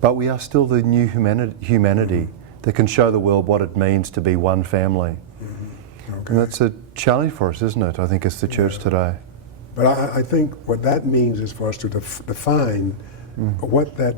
but we are still the new humanity that can show the world what it means to be one family. And that's a challenge for us, isn't it, I think, as the church today. But I think what that means is for us to define what that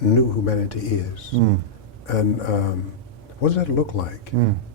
new humanity is. And what does that look like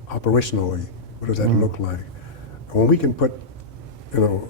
operationally? What does that look like? When we can put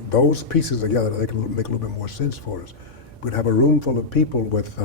those pieces together, they can make a little bit more sense for us. We'd have a room full of people with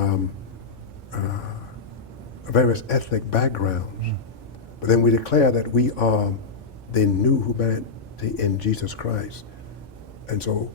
various ethnic backgrounds, but then we declare that we are the new humanity in Jesus Christ. And so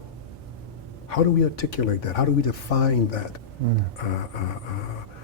how do we articulate that? How do we define that?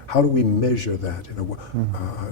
How do we measure that?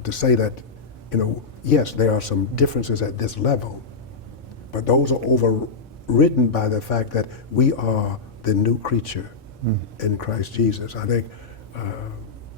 To say that, yes, there are some differences at this level, but those are overridden by the fact that we are the new creature in Christ Jesus. I think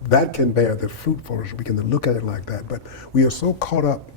that can bear the fruit for us. We can look at it like that, but we are so caught up,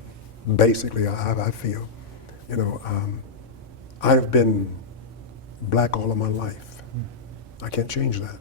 basically, I feel, I've been black all of my life. I can't change that.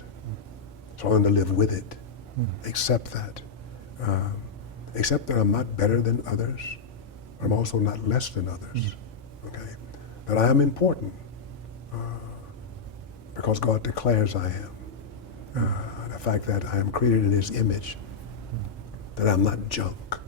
So I learn to live with it, accept that. Accept that I'm not better than others. I'm also not less than others, okay? That I am important because God declares I am. The fact that I am created in His image, that I'm not junk.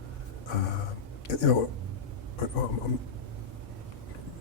You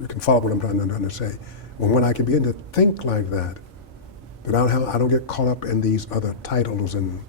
can follow what I'm trying to say. When I can begin to think like that, that I don't get caught up in these other titles and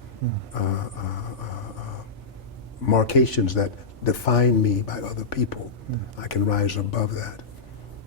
markations that define me by other people. I can rise above that.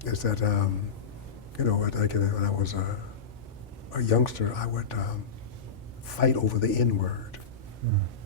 Is that, when I was a youngster, I would fight over the N-word.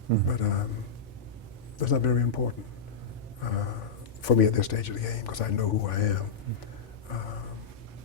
But that's not very important for me at this stage of the game, because I know who I am.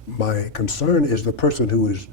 My concern is the person who is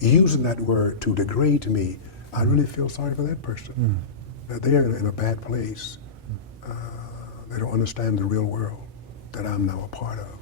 using that word to degrade me. I really feel sorry for that person. That they're in a bad place. They don't understand the real world that I'm now a part of.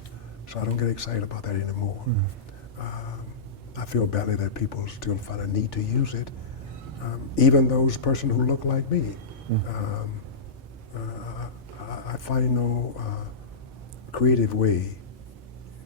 So I don't get excited about that anymore. I feel badly that people still find a need to use it. Even those persons who look like me. I find no creative way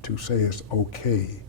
to say it's okay,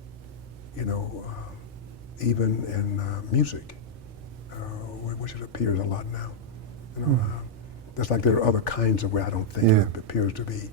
even in music, which it appears a lot now. Just like there are other kinds of way I don't think it appears to be,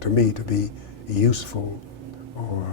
to me, to be useful or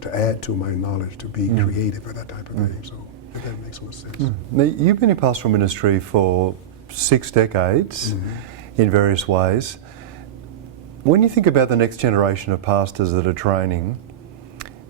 to add to my knowledge, to be creative or that type of thing. So if that makes more sense. Now, you've been in pastoral ministry for 6 decades in various ways. When you think about the next generation of pastors that are training,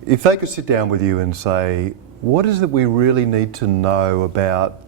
if they could sit down with you and say, what is it we really need to know about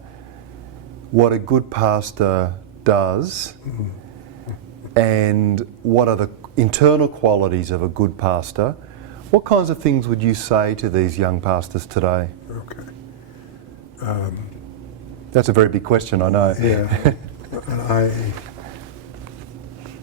what a good pastor does and what are the internal qualities of a good pastor, what kinds of things would you say to these young pastors today? Okay. That's a very big question, I know. Yeah.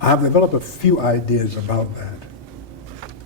I've developed a few ideas about that.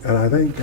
And I think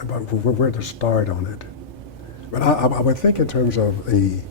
about where to start on it. But I would think in terms of the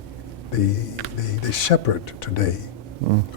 shepherd today,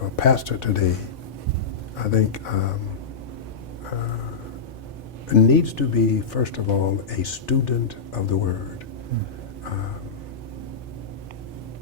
or pastor today. I think it needs to be, first of all, a student of the Word.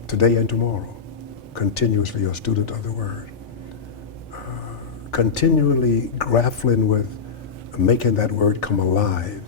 Today and tomorrow, continuously a student of the Word. Continually grappling with making that Word come alive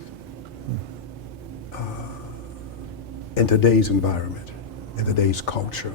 in today's environment, in today's culture.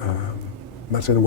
I'm not saying,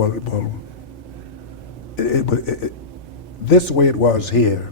this way it was here,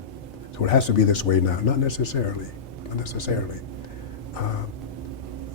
so it has to be this way now. Not necessarily. Not necessarily.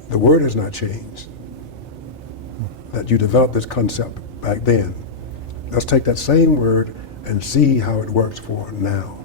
The Word has not changed. That you developed this concept back then. Let's take that same word and see how it works for now,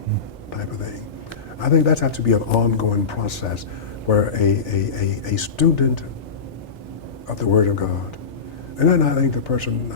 type of thing. I think that has to be an ongoing process where a student of the Word of God, and then I think the person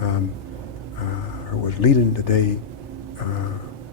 who was leading today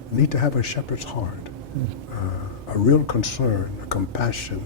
need to have a shepherd's heart, a real concern, a compassion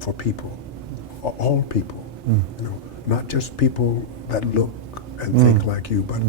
for people, all people, not just people that look and think like you, but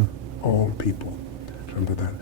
all people. Something like that.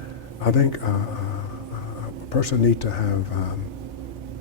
I think a person needs to have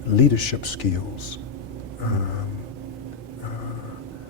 leadership skills.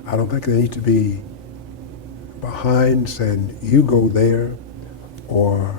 I don't think they need to be behind saying, you go there, or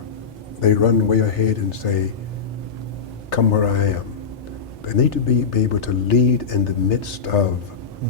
they run way ahead and say, come where I am. They need to be able to lead in the midst of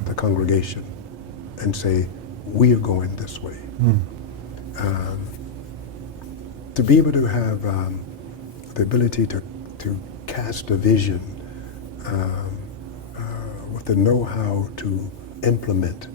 the congregation and say, we are going this way. To be able to have the ability to cast a vision with the know-how to implement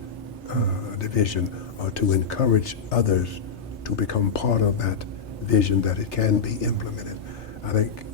the vision or to encourage others to become part of that vision that it can be implemented. I think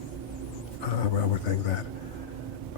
I would think that.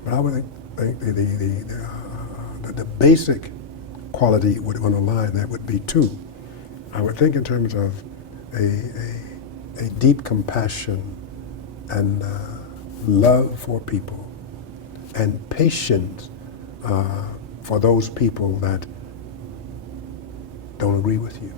But I would think the basic quality would underline that would be two. I would think in terms of a deep compassion and love for people and patience for those people that don't agree with you.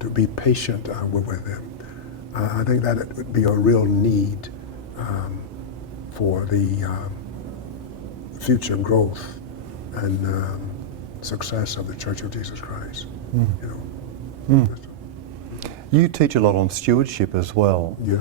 To be patient with them. I think that it would be a real need for the future growth and success of the Church of Jesus Christ. You teach a lot on stewardship as well. Yeah.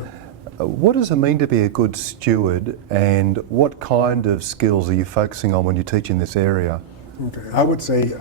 What does it mean to be a good steward, and what kind of skills are you focusing on when you teach in this area? Okay. I would say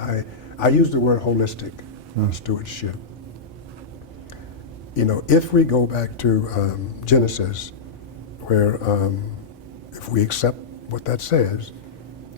I use the word holistic stewardship. If we go back to Genesis, where if we accept what that says,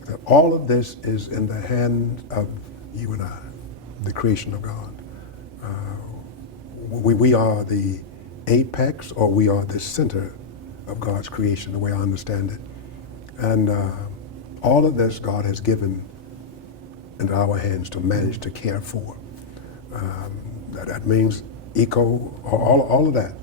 that all of this is in the hand of you and I, the creation of God. We are the apex, or we are the center of God's creation, the way I understand it. And all of this God has given into our hands to manage, to care for. That means all of that.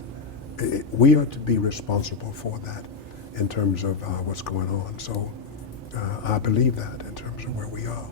We are to be responsible for that in terms of what's going on. So I believe that in terms of where we are.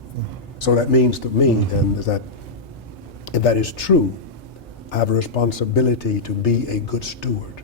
So that means to me then is that if that is true, I have a responsibility to be a good steward.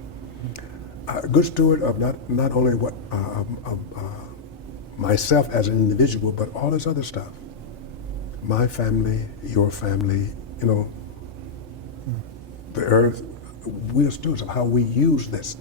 A good steward of not only what of myself as an individual, but all this other stuff. My family, your family, the earth. We are stewards of how we use this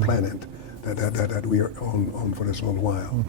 planet that we are on for this little while.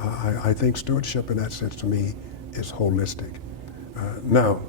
I think stewardship in that sense to me is holistic. Now,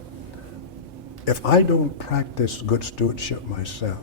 if I don't practice good stewardship myself,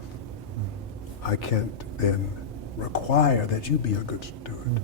I can't then require that you be a good steward,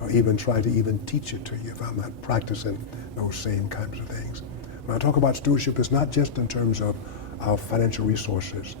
or even try to even teach it to you if I'm not practicing those same kinds of things. When I talk about stewardship, it's not just in terms of our financial resources.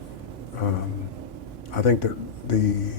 I think that the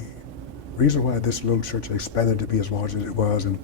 reason why this little church expanded to be as large as it was, and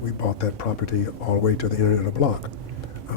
we bought that property all the way to the end of the block.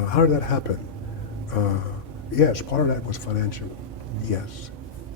How did that happen? Yes, part of that was financial. Yes,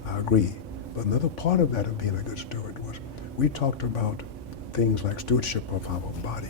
I agree. But another part of that of being a good steward was we talked about things like stewardship of our body,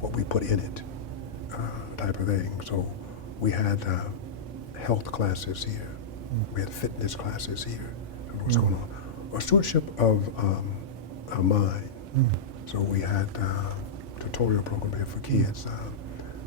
what we put in it, type of thing. So we had health classes here. We had fitness classes here. And what's going on? Or stewardship of our mind. So we had a tutorial program here for kids,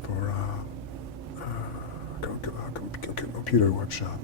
for computer workshop,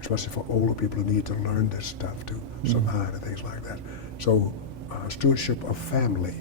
especially for older people who need to learn this stuff to survive and things like that. So stewardship of family.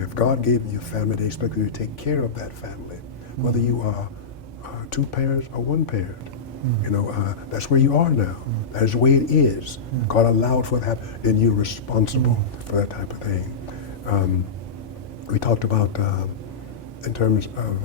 If God gave you a family, they expect you to take care of that family, whether you are two parents or one parent. That's where you are now. That is the way it is. God allowed for that, and you're responsible for that type of thing. We talked about, in terms of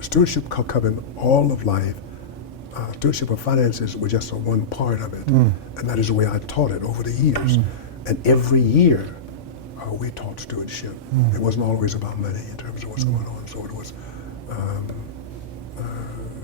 stewardship covering all of life. Stewardship of finances was just one part of it, and that is the way I taught it over the years. And every year, we taught stewardship. It wasn't always about money in terms of what's going on. So it was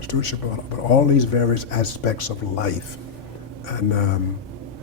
stewardship about all these various aspects of life. And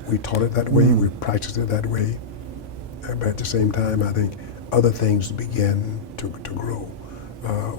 we taught it that way, we practiced it that way. But at the same time, I think other things began to grow.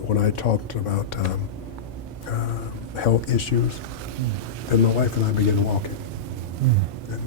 When I talked about health issues, then my wife and I began walking. And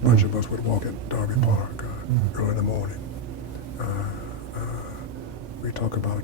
a bunch of us would walk at Darby Park early in the morning. We talk about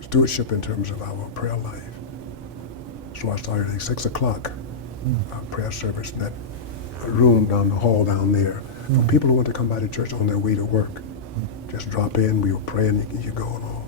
stewardship in terms of our prayer life. So I started at 6 o'clock prayer service in that room down the hall down there for people who want to come by the church on their way to work. Just drop in, we were praying, you're going on.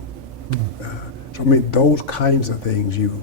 So I mean, those kinds of things you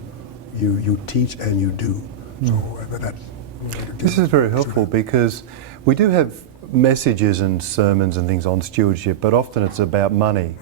teach and you do. So that's... This is very helpful because we do have messages and sermons and things on stewardship, but often it's about money.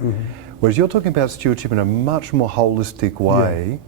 Whereas you're talking about stewardship in a much more holistic way.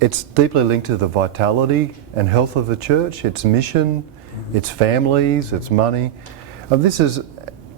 It's deeply linked to the vitality and health of the church, its mission, its families, its money. This is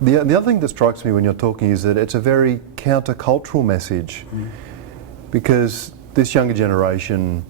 the other thing that strikes me when you're talking is that it's a very countercultural message, because this younger generation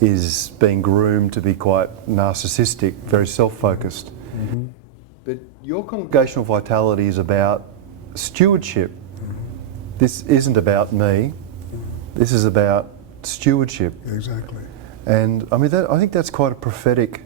is being groomed to be quite narcissistic, very self-focused. But your congregational vitality is about stewardship. This isn't about me. This is about stewardship. Exactly. And I mean, I think that's quite a prophetic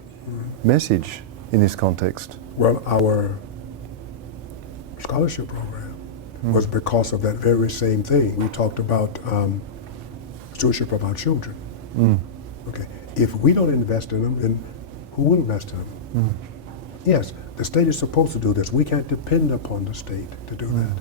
message in this context. Well, our scholarship program was because of that very same thing. We talked about stewardship of our children. Okay, if we don't invest in them, then who will invest in them? Yes, the state is supposed to do this. We can't depend upon the state to do that.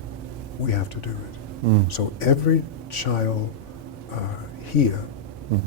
We have to do it. So every child here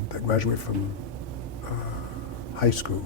that graduates from high school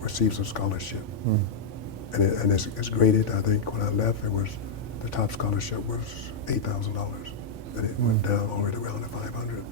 receives a scholarship. And it's graded, I think when I left, the top scholarship was $8,000. And it went down all the way to around 500.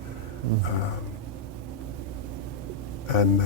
And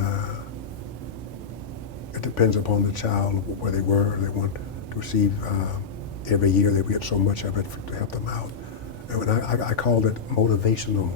it depends upon the child, where they were. They want to receive every year. They get so much of it to help them out. And I called it motivational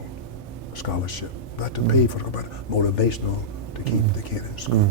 scholarship, not to pay for it, but motivational to keep the kid in school.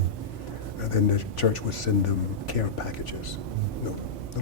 And then the church would send them care packages, little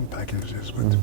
packages with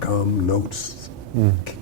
gum, notes,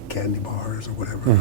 candy bars, or whatever.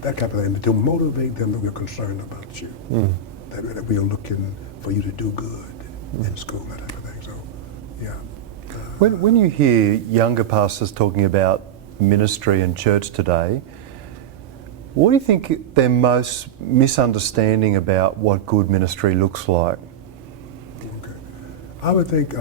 That kind of thing, to motivate them that we're concerned about you, that we are looking for you to do good in school, that type of thing. So, yeah. When you hear younger pastors talking about ministry and church today, what do you think they're most misunderstanding about what good ministry looks like? Okay. I would think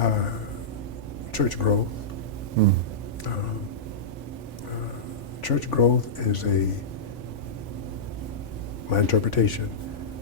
church growth. Church growth is my interpretation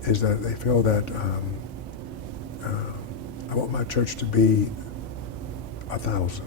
is that they feel that I want my church to be 1,000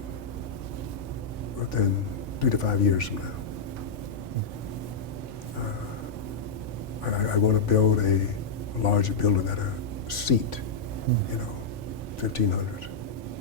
within 3 to 5 years from now. I want to build a larger building that a seat, 1,500,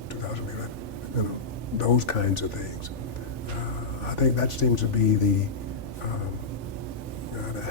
2,000 people, those kinds of things. I think that seems to be the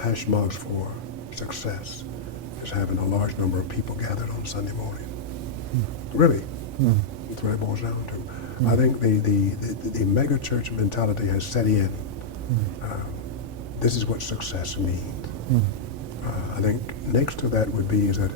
hash marks for success, is having a large number of people gathered on Sunday morning. Really, that's what it boils down to. I think the mega church mentality has set in. This is what success means. I think next to that would be is that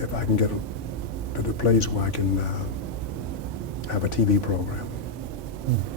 if I can get to the place where I can have a TV program,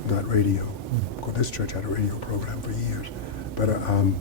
not radio. Because this church had a radio program for years, but a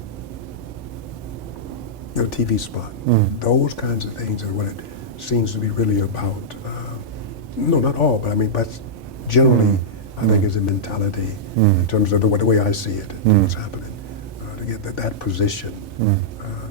TV spot. Those kinds of things are what it seems to be really about. No, not all, but I mean, but generally, I think is a mentality in terms of the way I see it, what's happening, to get that position,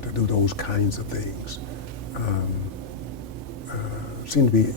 to do those kinds of things, seem to be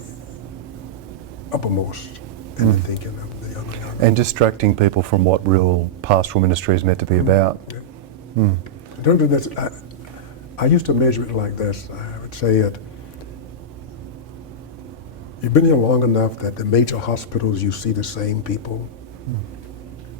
uppermost in the thinking of the younger. And distracting people from what real pastoral ministry is meant to be about. In terms of this, I used to measure it like this. I would say that you've been here long enough that the major hospitals, you see the same people.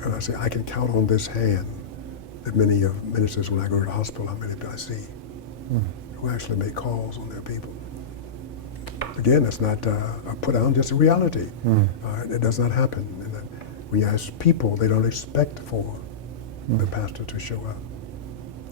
And I say, I can count on this hand that many of ministers, when I go to the hospital, how many I see who actually make calls on their people. Again, it's not a put down, just a reality. It does not happen. And that when you ask people, they don't expect for the pastor to show up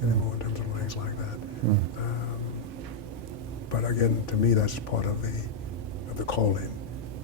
anymore in terms of things like that. But again, to me, that's part of the calling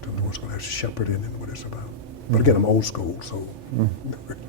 to what's going to shepherd in and what it's about. But again, I'm old school, so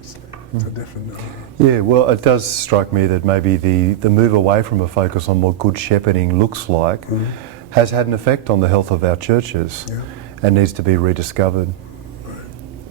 it's a different... Yeah, well, it does strike me that maybe the move away from a focus on what good shepherding looks like has had an effect on the health of our churches and needs to be rediscovered.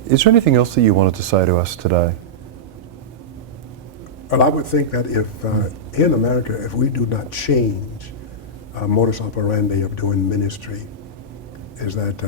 Is there anything else that you wanted to say to us today? Well, I would think that if in America, if we do not change our modus operandi of doing ministry, is that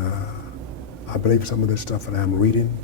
I believe some of this stuff that I'm reading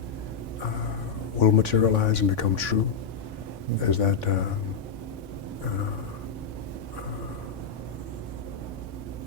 will materialize and become true. Is that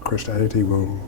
Christianity will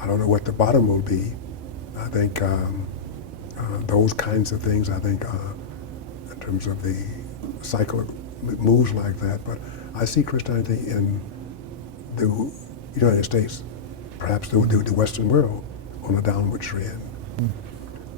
I don't know what the bottom will be. I think those kinds of things, I think in terms of the cycle, it moves like that. But I see Christianity in the United States, perhaps the Western world, on a downward trend.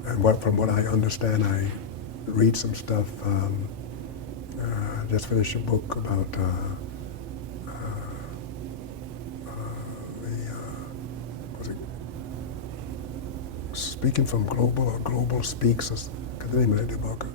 And from what I understand, I read some stuff, just finished a book about Speaking from Global or Global Speaks, is the name of that book.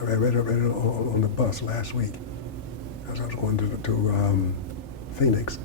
I read it on the bus last week as I was going to Phoenix.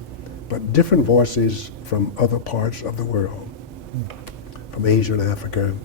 But different voices from other parts of the world, from Asia and Africa.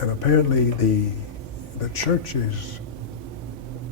And apparently the church is,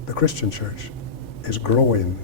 the Christian church is growing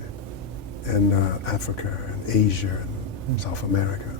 in Africa and Asia and South America,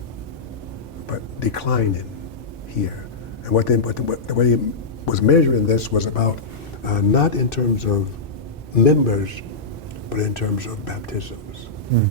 but declining here. And the way it was measuring this was about not in terms of members, but in terms of baptisms. And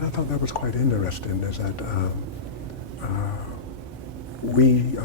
I thought that was quite interesting, is that we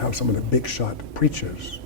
have some of the big shot preachers,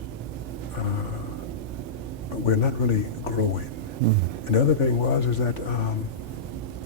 but we're not really growing. And the other thing is that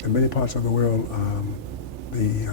in many parts of the world, the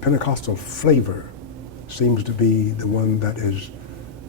Pentecostal flavor seems to be the one that is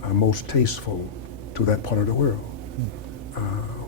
most tasteful to that part of the world.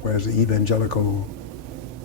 Whereas the evangelical,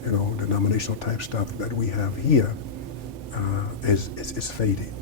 denominational type stuff that we have here is fading.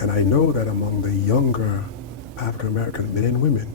And I know that among the younger African American men and women,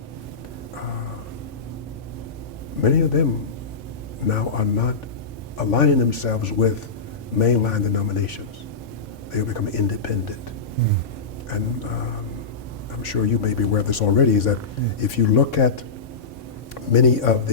many of them now are not aligning themselves with mainline denominations. They are becoming independent. And I'm sure you may be aware of this already, is that if you look at many of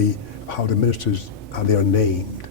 how the ministers, how they are named,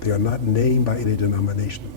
they are not named by any denomination.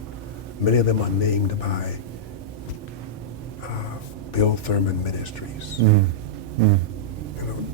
Many of them are named by Bill Thurmond Ministries.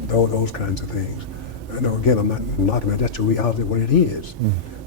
Those kinds of things. Again, I'm not knocking that. That's the reality of what it is.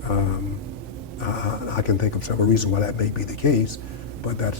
I can think of several reasons why that may be the case, but that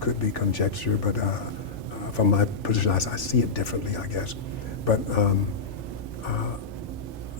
could be conjecture. But from my position, I see it differently, I guess. But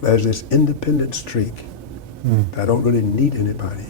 there's this independent streak that I don't really need anybody.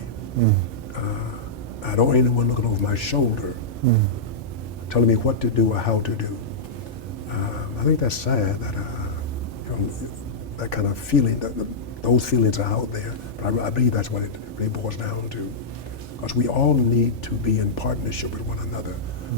I don't need anyone looking over my shoulder, telling me what to do or how to do. I think that's sad that that kind of feeling, those feelings are out there. But I believe that's what it really boils down to. Because we all need to be in partnership with one another,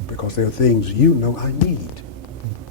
because there are things I need.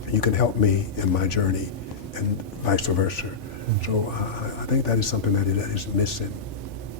And you can help me in my journey, and vice versa. So I think that is something that is missing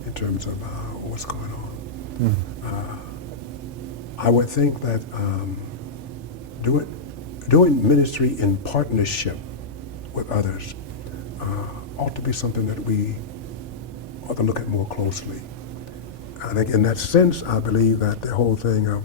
in terms of what's going on. I would think that doing ministry in partnership with others ought to be something that we ought to look at more closely. I think in that sense, I believe that the whole thing of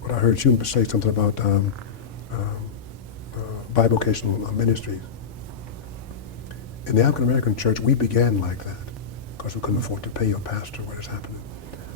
what I heard you say something about bivocational ministries. In the African-American church, we began like that because we couldn't afford to pay a pastor what is happening.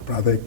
But I think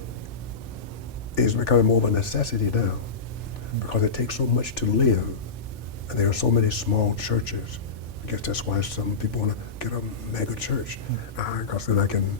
it's becoming more of a necessity now because it takes so much to live, and there are so many small churches. I guess that's why some people want to get a mega church, because then I don't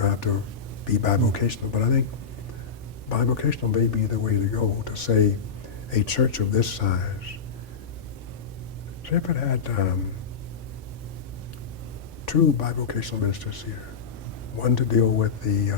have to be bivocational. But I think bivocational may be the way to go, to say a church of this size. Say if it had 2 bivocational ministers here, one to deal with the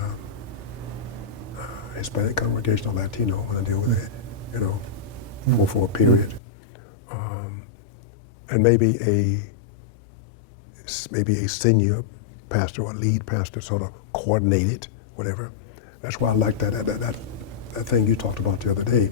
Hispanic congregation or Latino, one to deal with it, for a period, and maybe a senior pastor or lead pastor sort of coordinate it, whatever. That's why I like that thing you talked about the other day.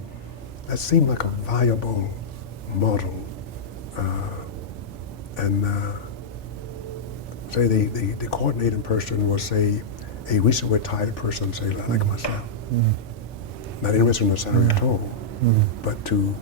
That seemed like a viable model. Say the coordinating person was, say, a recently retired person, say, like myself. Not interested in the salary at all, but to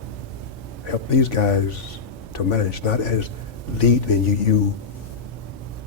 help these guys to manage, not as lead and you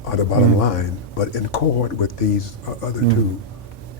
are the bottom line, but in cohort with these other two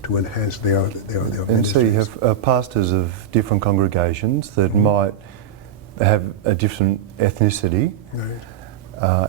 to enhance their And ministries. so you have pastors of different congregations that might have a different ethnicity. Right.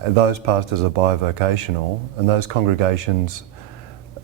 And those pastors are bivocational, and those congregations,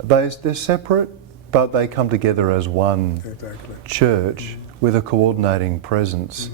they're separate, but they come together as one Exactly. church with a coordinating presence.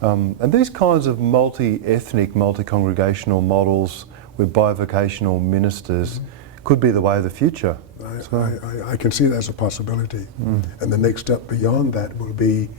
And these kinds of multi-ethnic, multi-congregational models with bivocational ministers could be the way of the future. I can see that as a possibility. And the next step beyond that will be,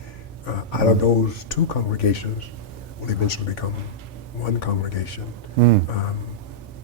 out of those two congregations will eventually become one congregation.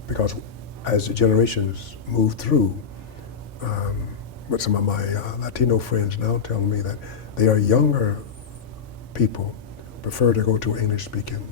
Because as the generations move through, but some of my Latino friends now tell me that they are younger people prefer to go to English speaking.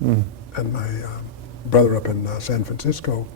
And my brother up in San Francisco,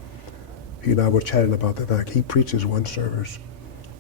he and I were chatting about the fact he preaches one service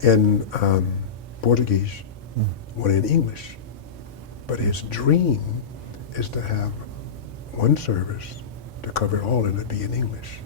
in Portuguese, one in English. But his dream is to have one service to cover it all and it be in English.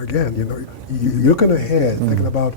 Again, you know, you're looking ahead, thinking about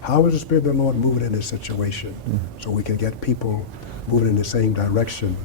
how is the Spirit of the Lord moving in this situation, so we can get people moving in the same direction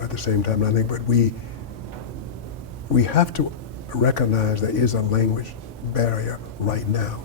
at the same time. And I think, but we have to recognize there is a language barrier right now.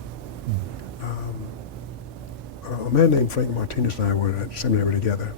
A man named Frank Martinez and I were at seminary together,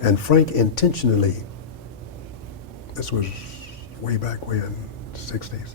and Frank intentionally, this was way back when, 60s,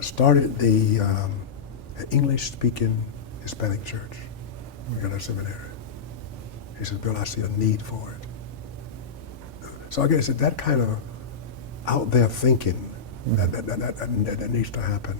started the English-speaking Hispanic church in our seminary. He said, "Bill, I see a need for it." So I guess that kind of out there thinking that needs to happen.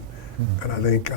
And I think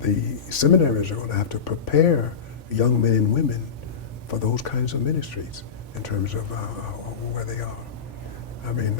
the seminaries are going to have to prepare young men and women for those kinds of ministries in terms of where they are. I mean,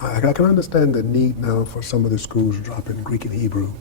I can understand the need now for some of the schools dropping Greek and Hebrew.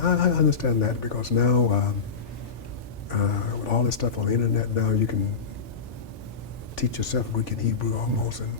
I understand that because now, with all this stuff on the internet now, you can teach yourself Greek and Hebrew almost and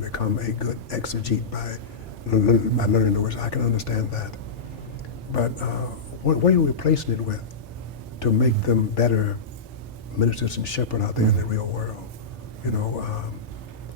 become a good exegete by learning the words. I can understand that. But what are you replacing it with to make them better ministers and shepherds out there in the real world? You know,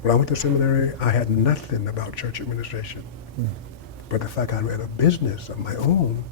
when I went to seminary, I had nothing about church administration. But the fact I ran a business of my own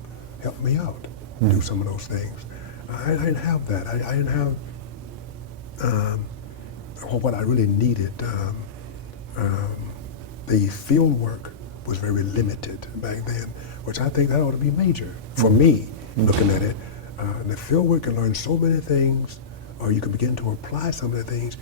helped me out do some of those things. I didn't have that. I didn't have what I really needed. The field work was very limited back then, which I think that ought to be major for me, looking at it. The field work can learn so many things, or you can begin to apply some of the things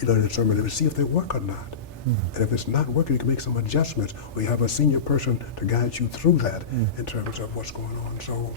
you learn in sermon and see if they work or not. And if it's not working, you can make some adjustments, or you have a senior person to guide you through that in terms of what's going on. So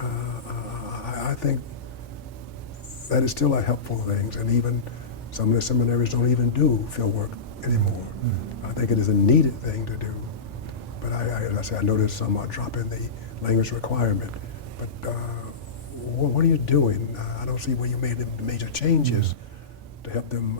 I think that is still a helpful thing, and even some of the seminaries don't even do field work anymore. I think it is a needed thing to do. But as I say, I noticed some are dropping the language requirement. But what are you doing? I don't see where you made the major changes to help them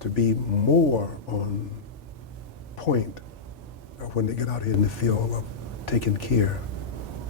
to be more on point when they get out here in the field of taking care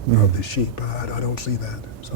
of the sheep. I don't see that. So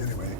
anyway.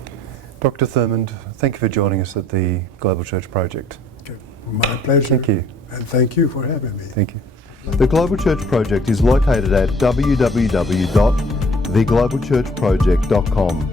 Dr. Thurmond, thank you for joining us at the Global Church Project. Okay. My pleasure. Thank you. And thank you for having me. Thank you. The Global Church Project is located at www.theglobalchurchproject.com.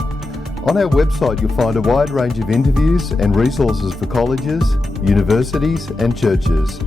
On our website you'll find a wide range of interviews and resources for colleges, universities and churches.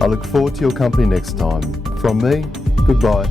I look forward to your company next time. From me, goodbye.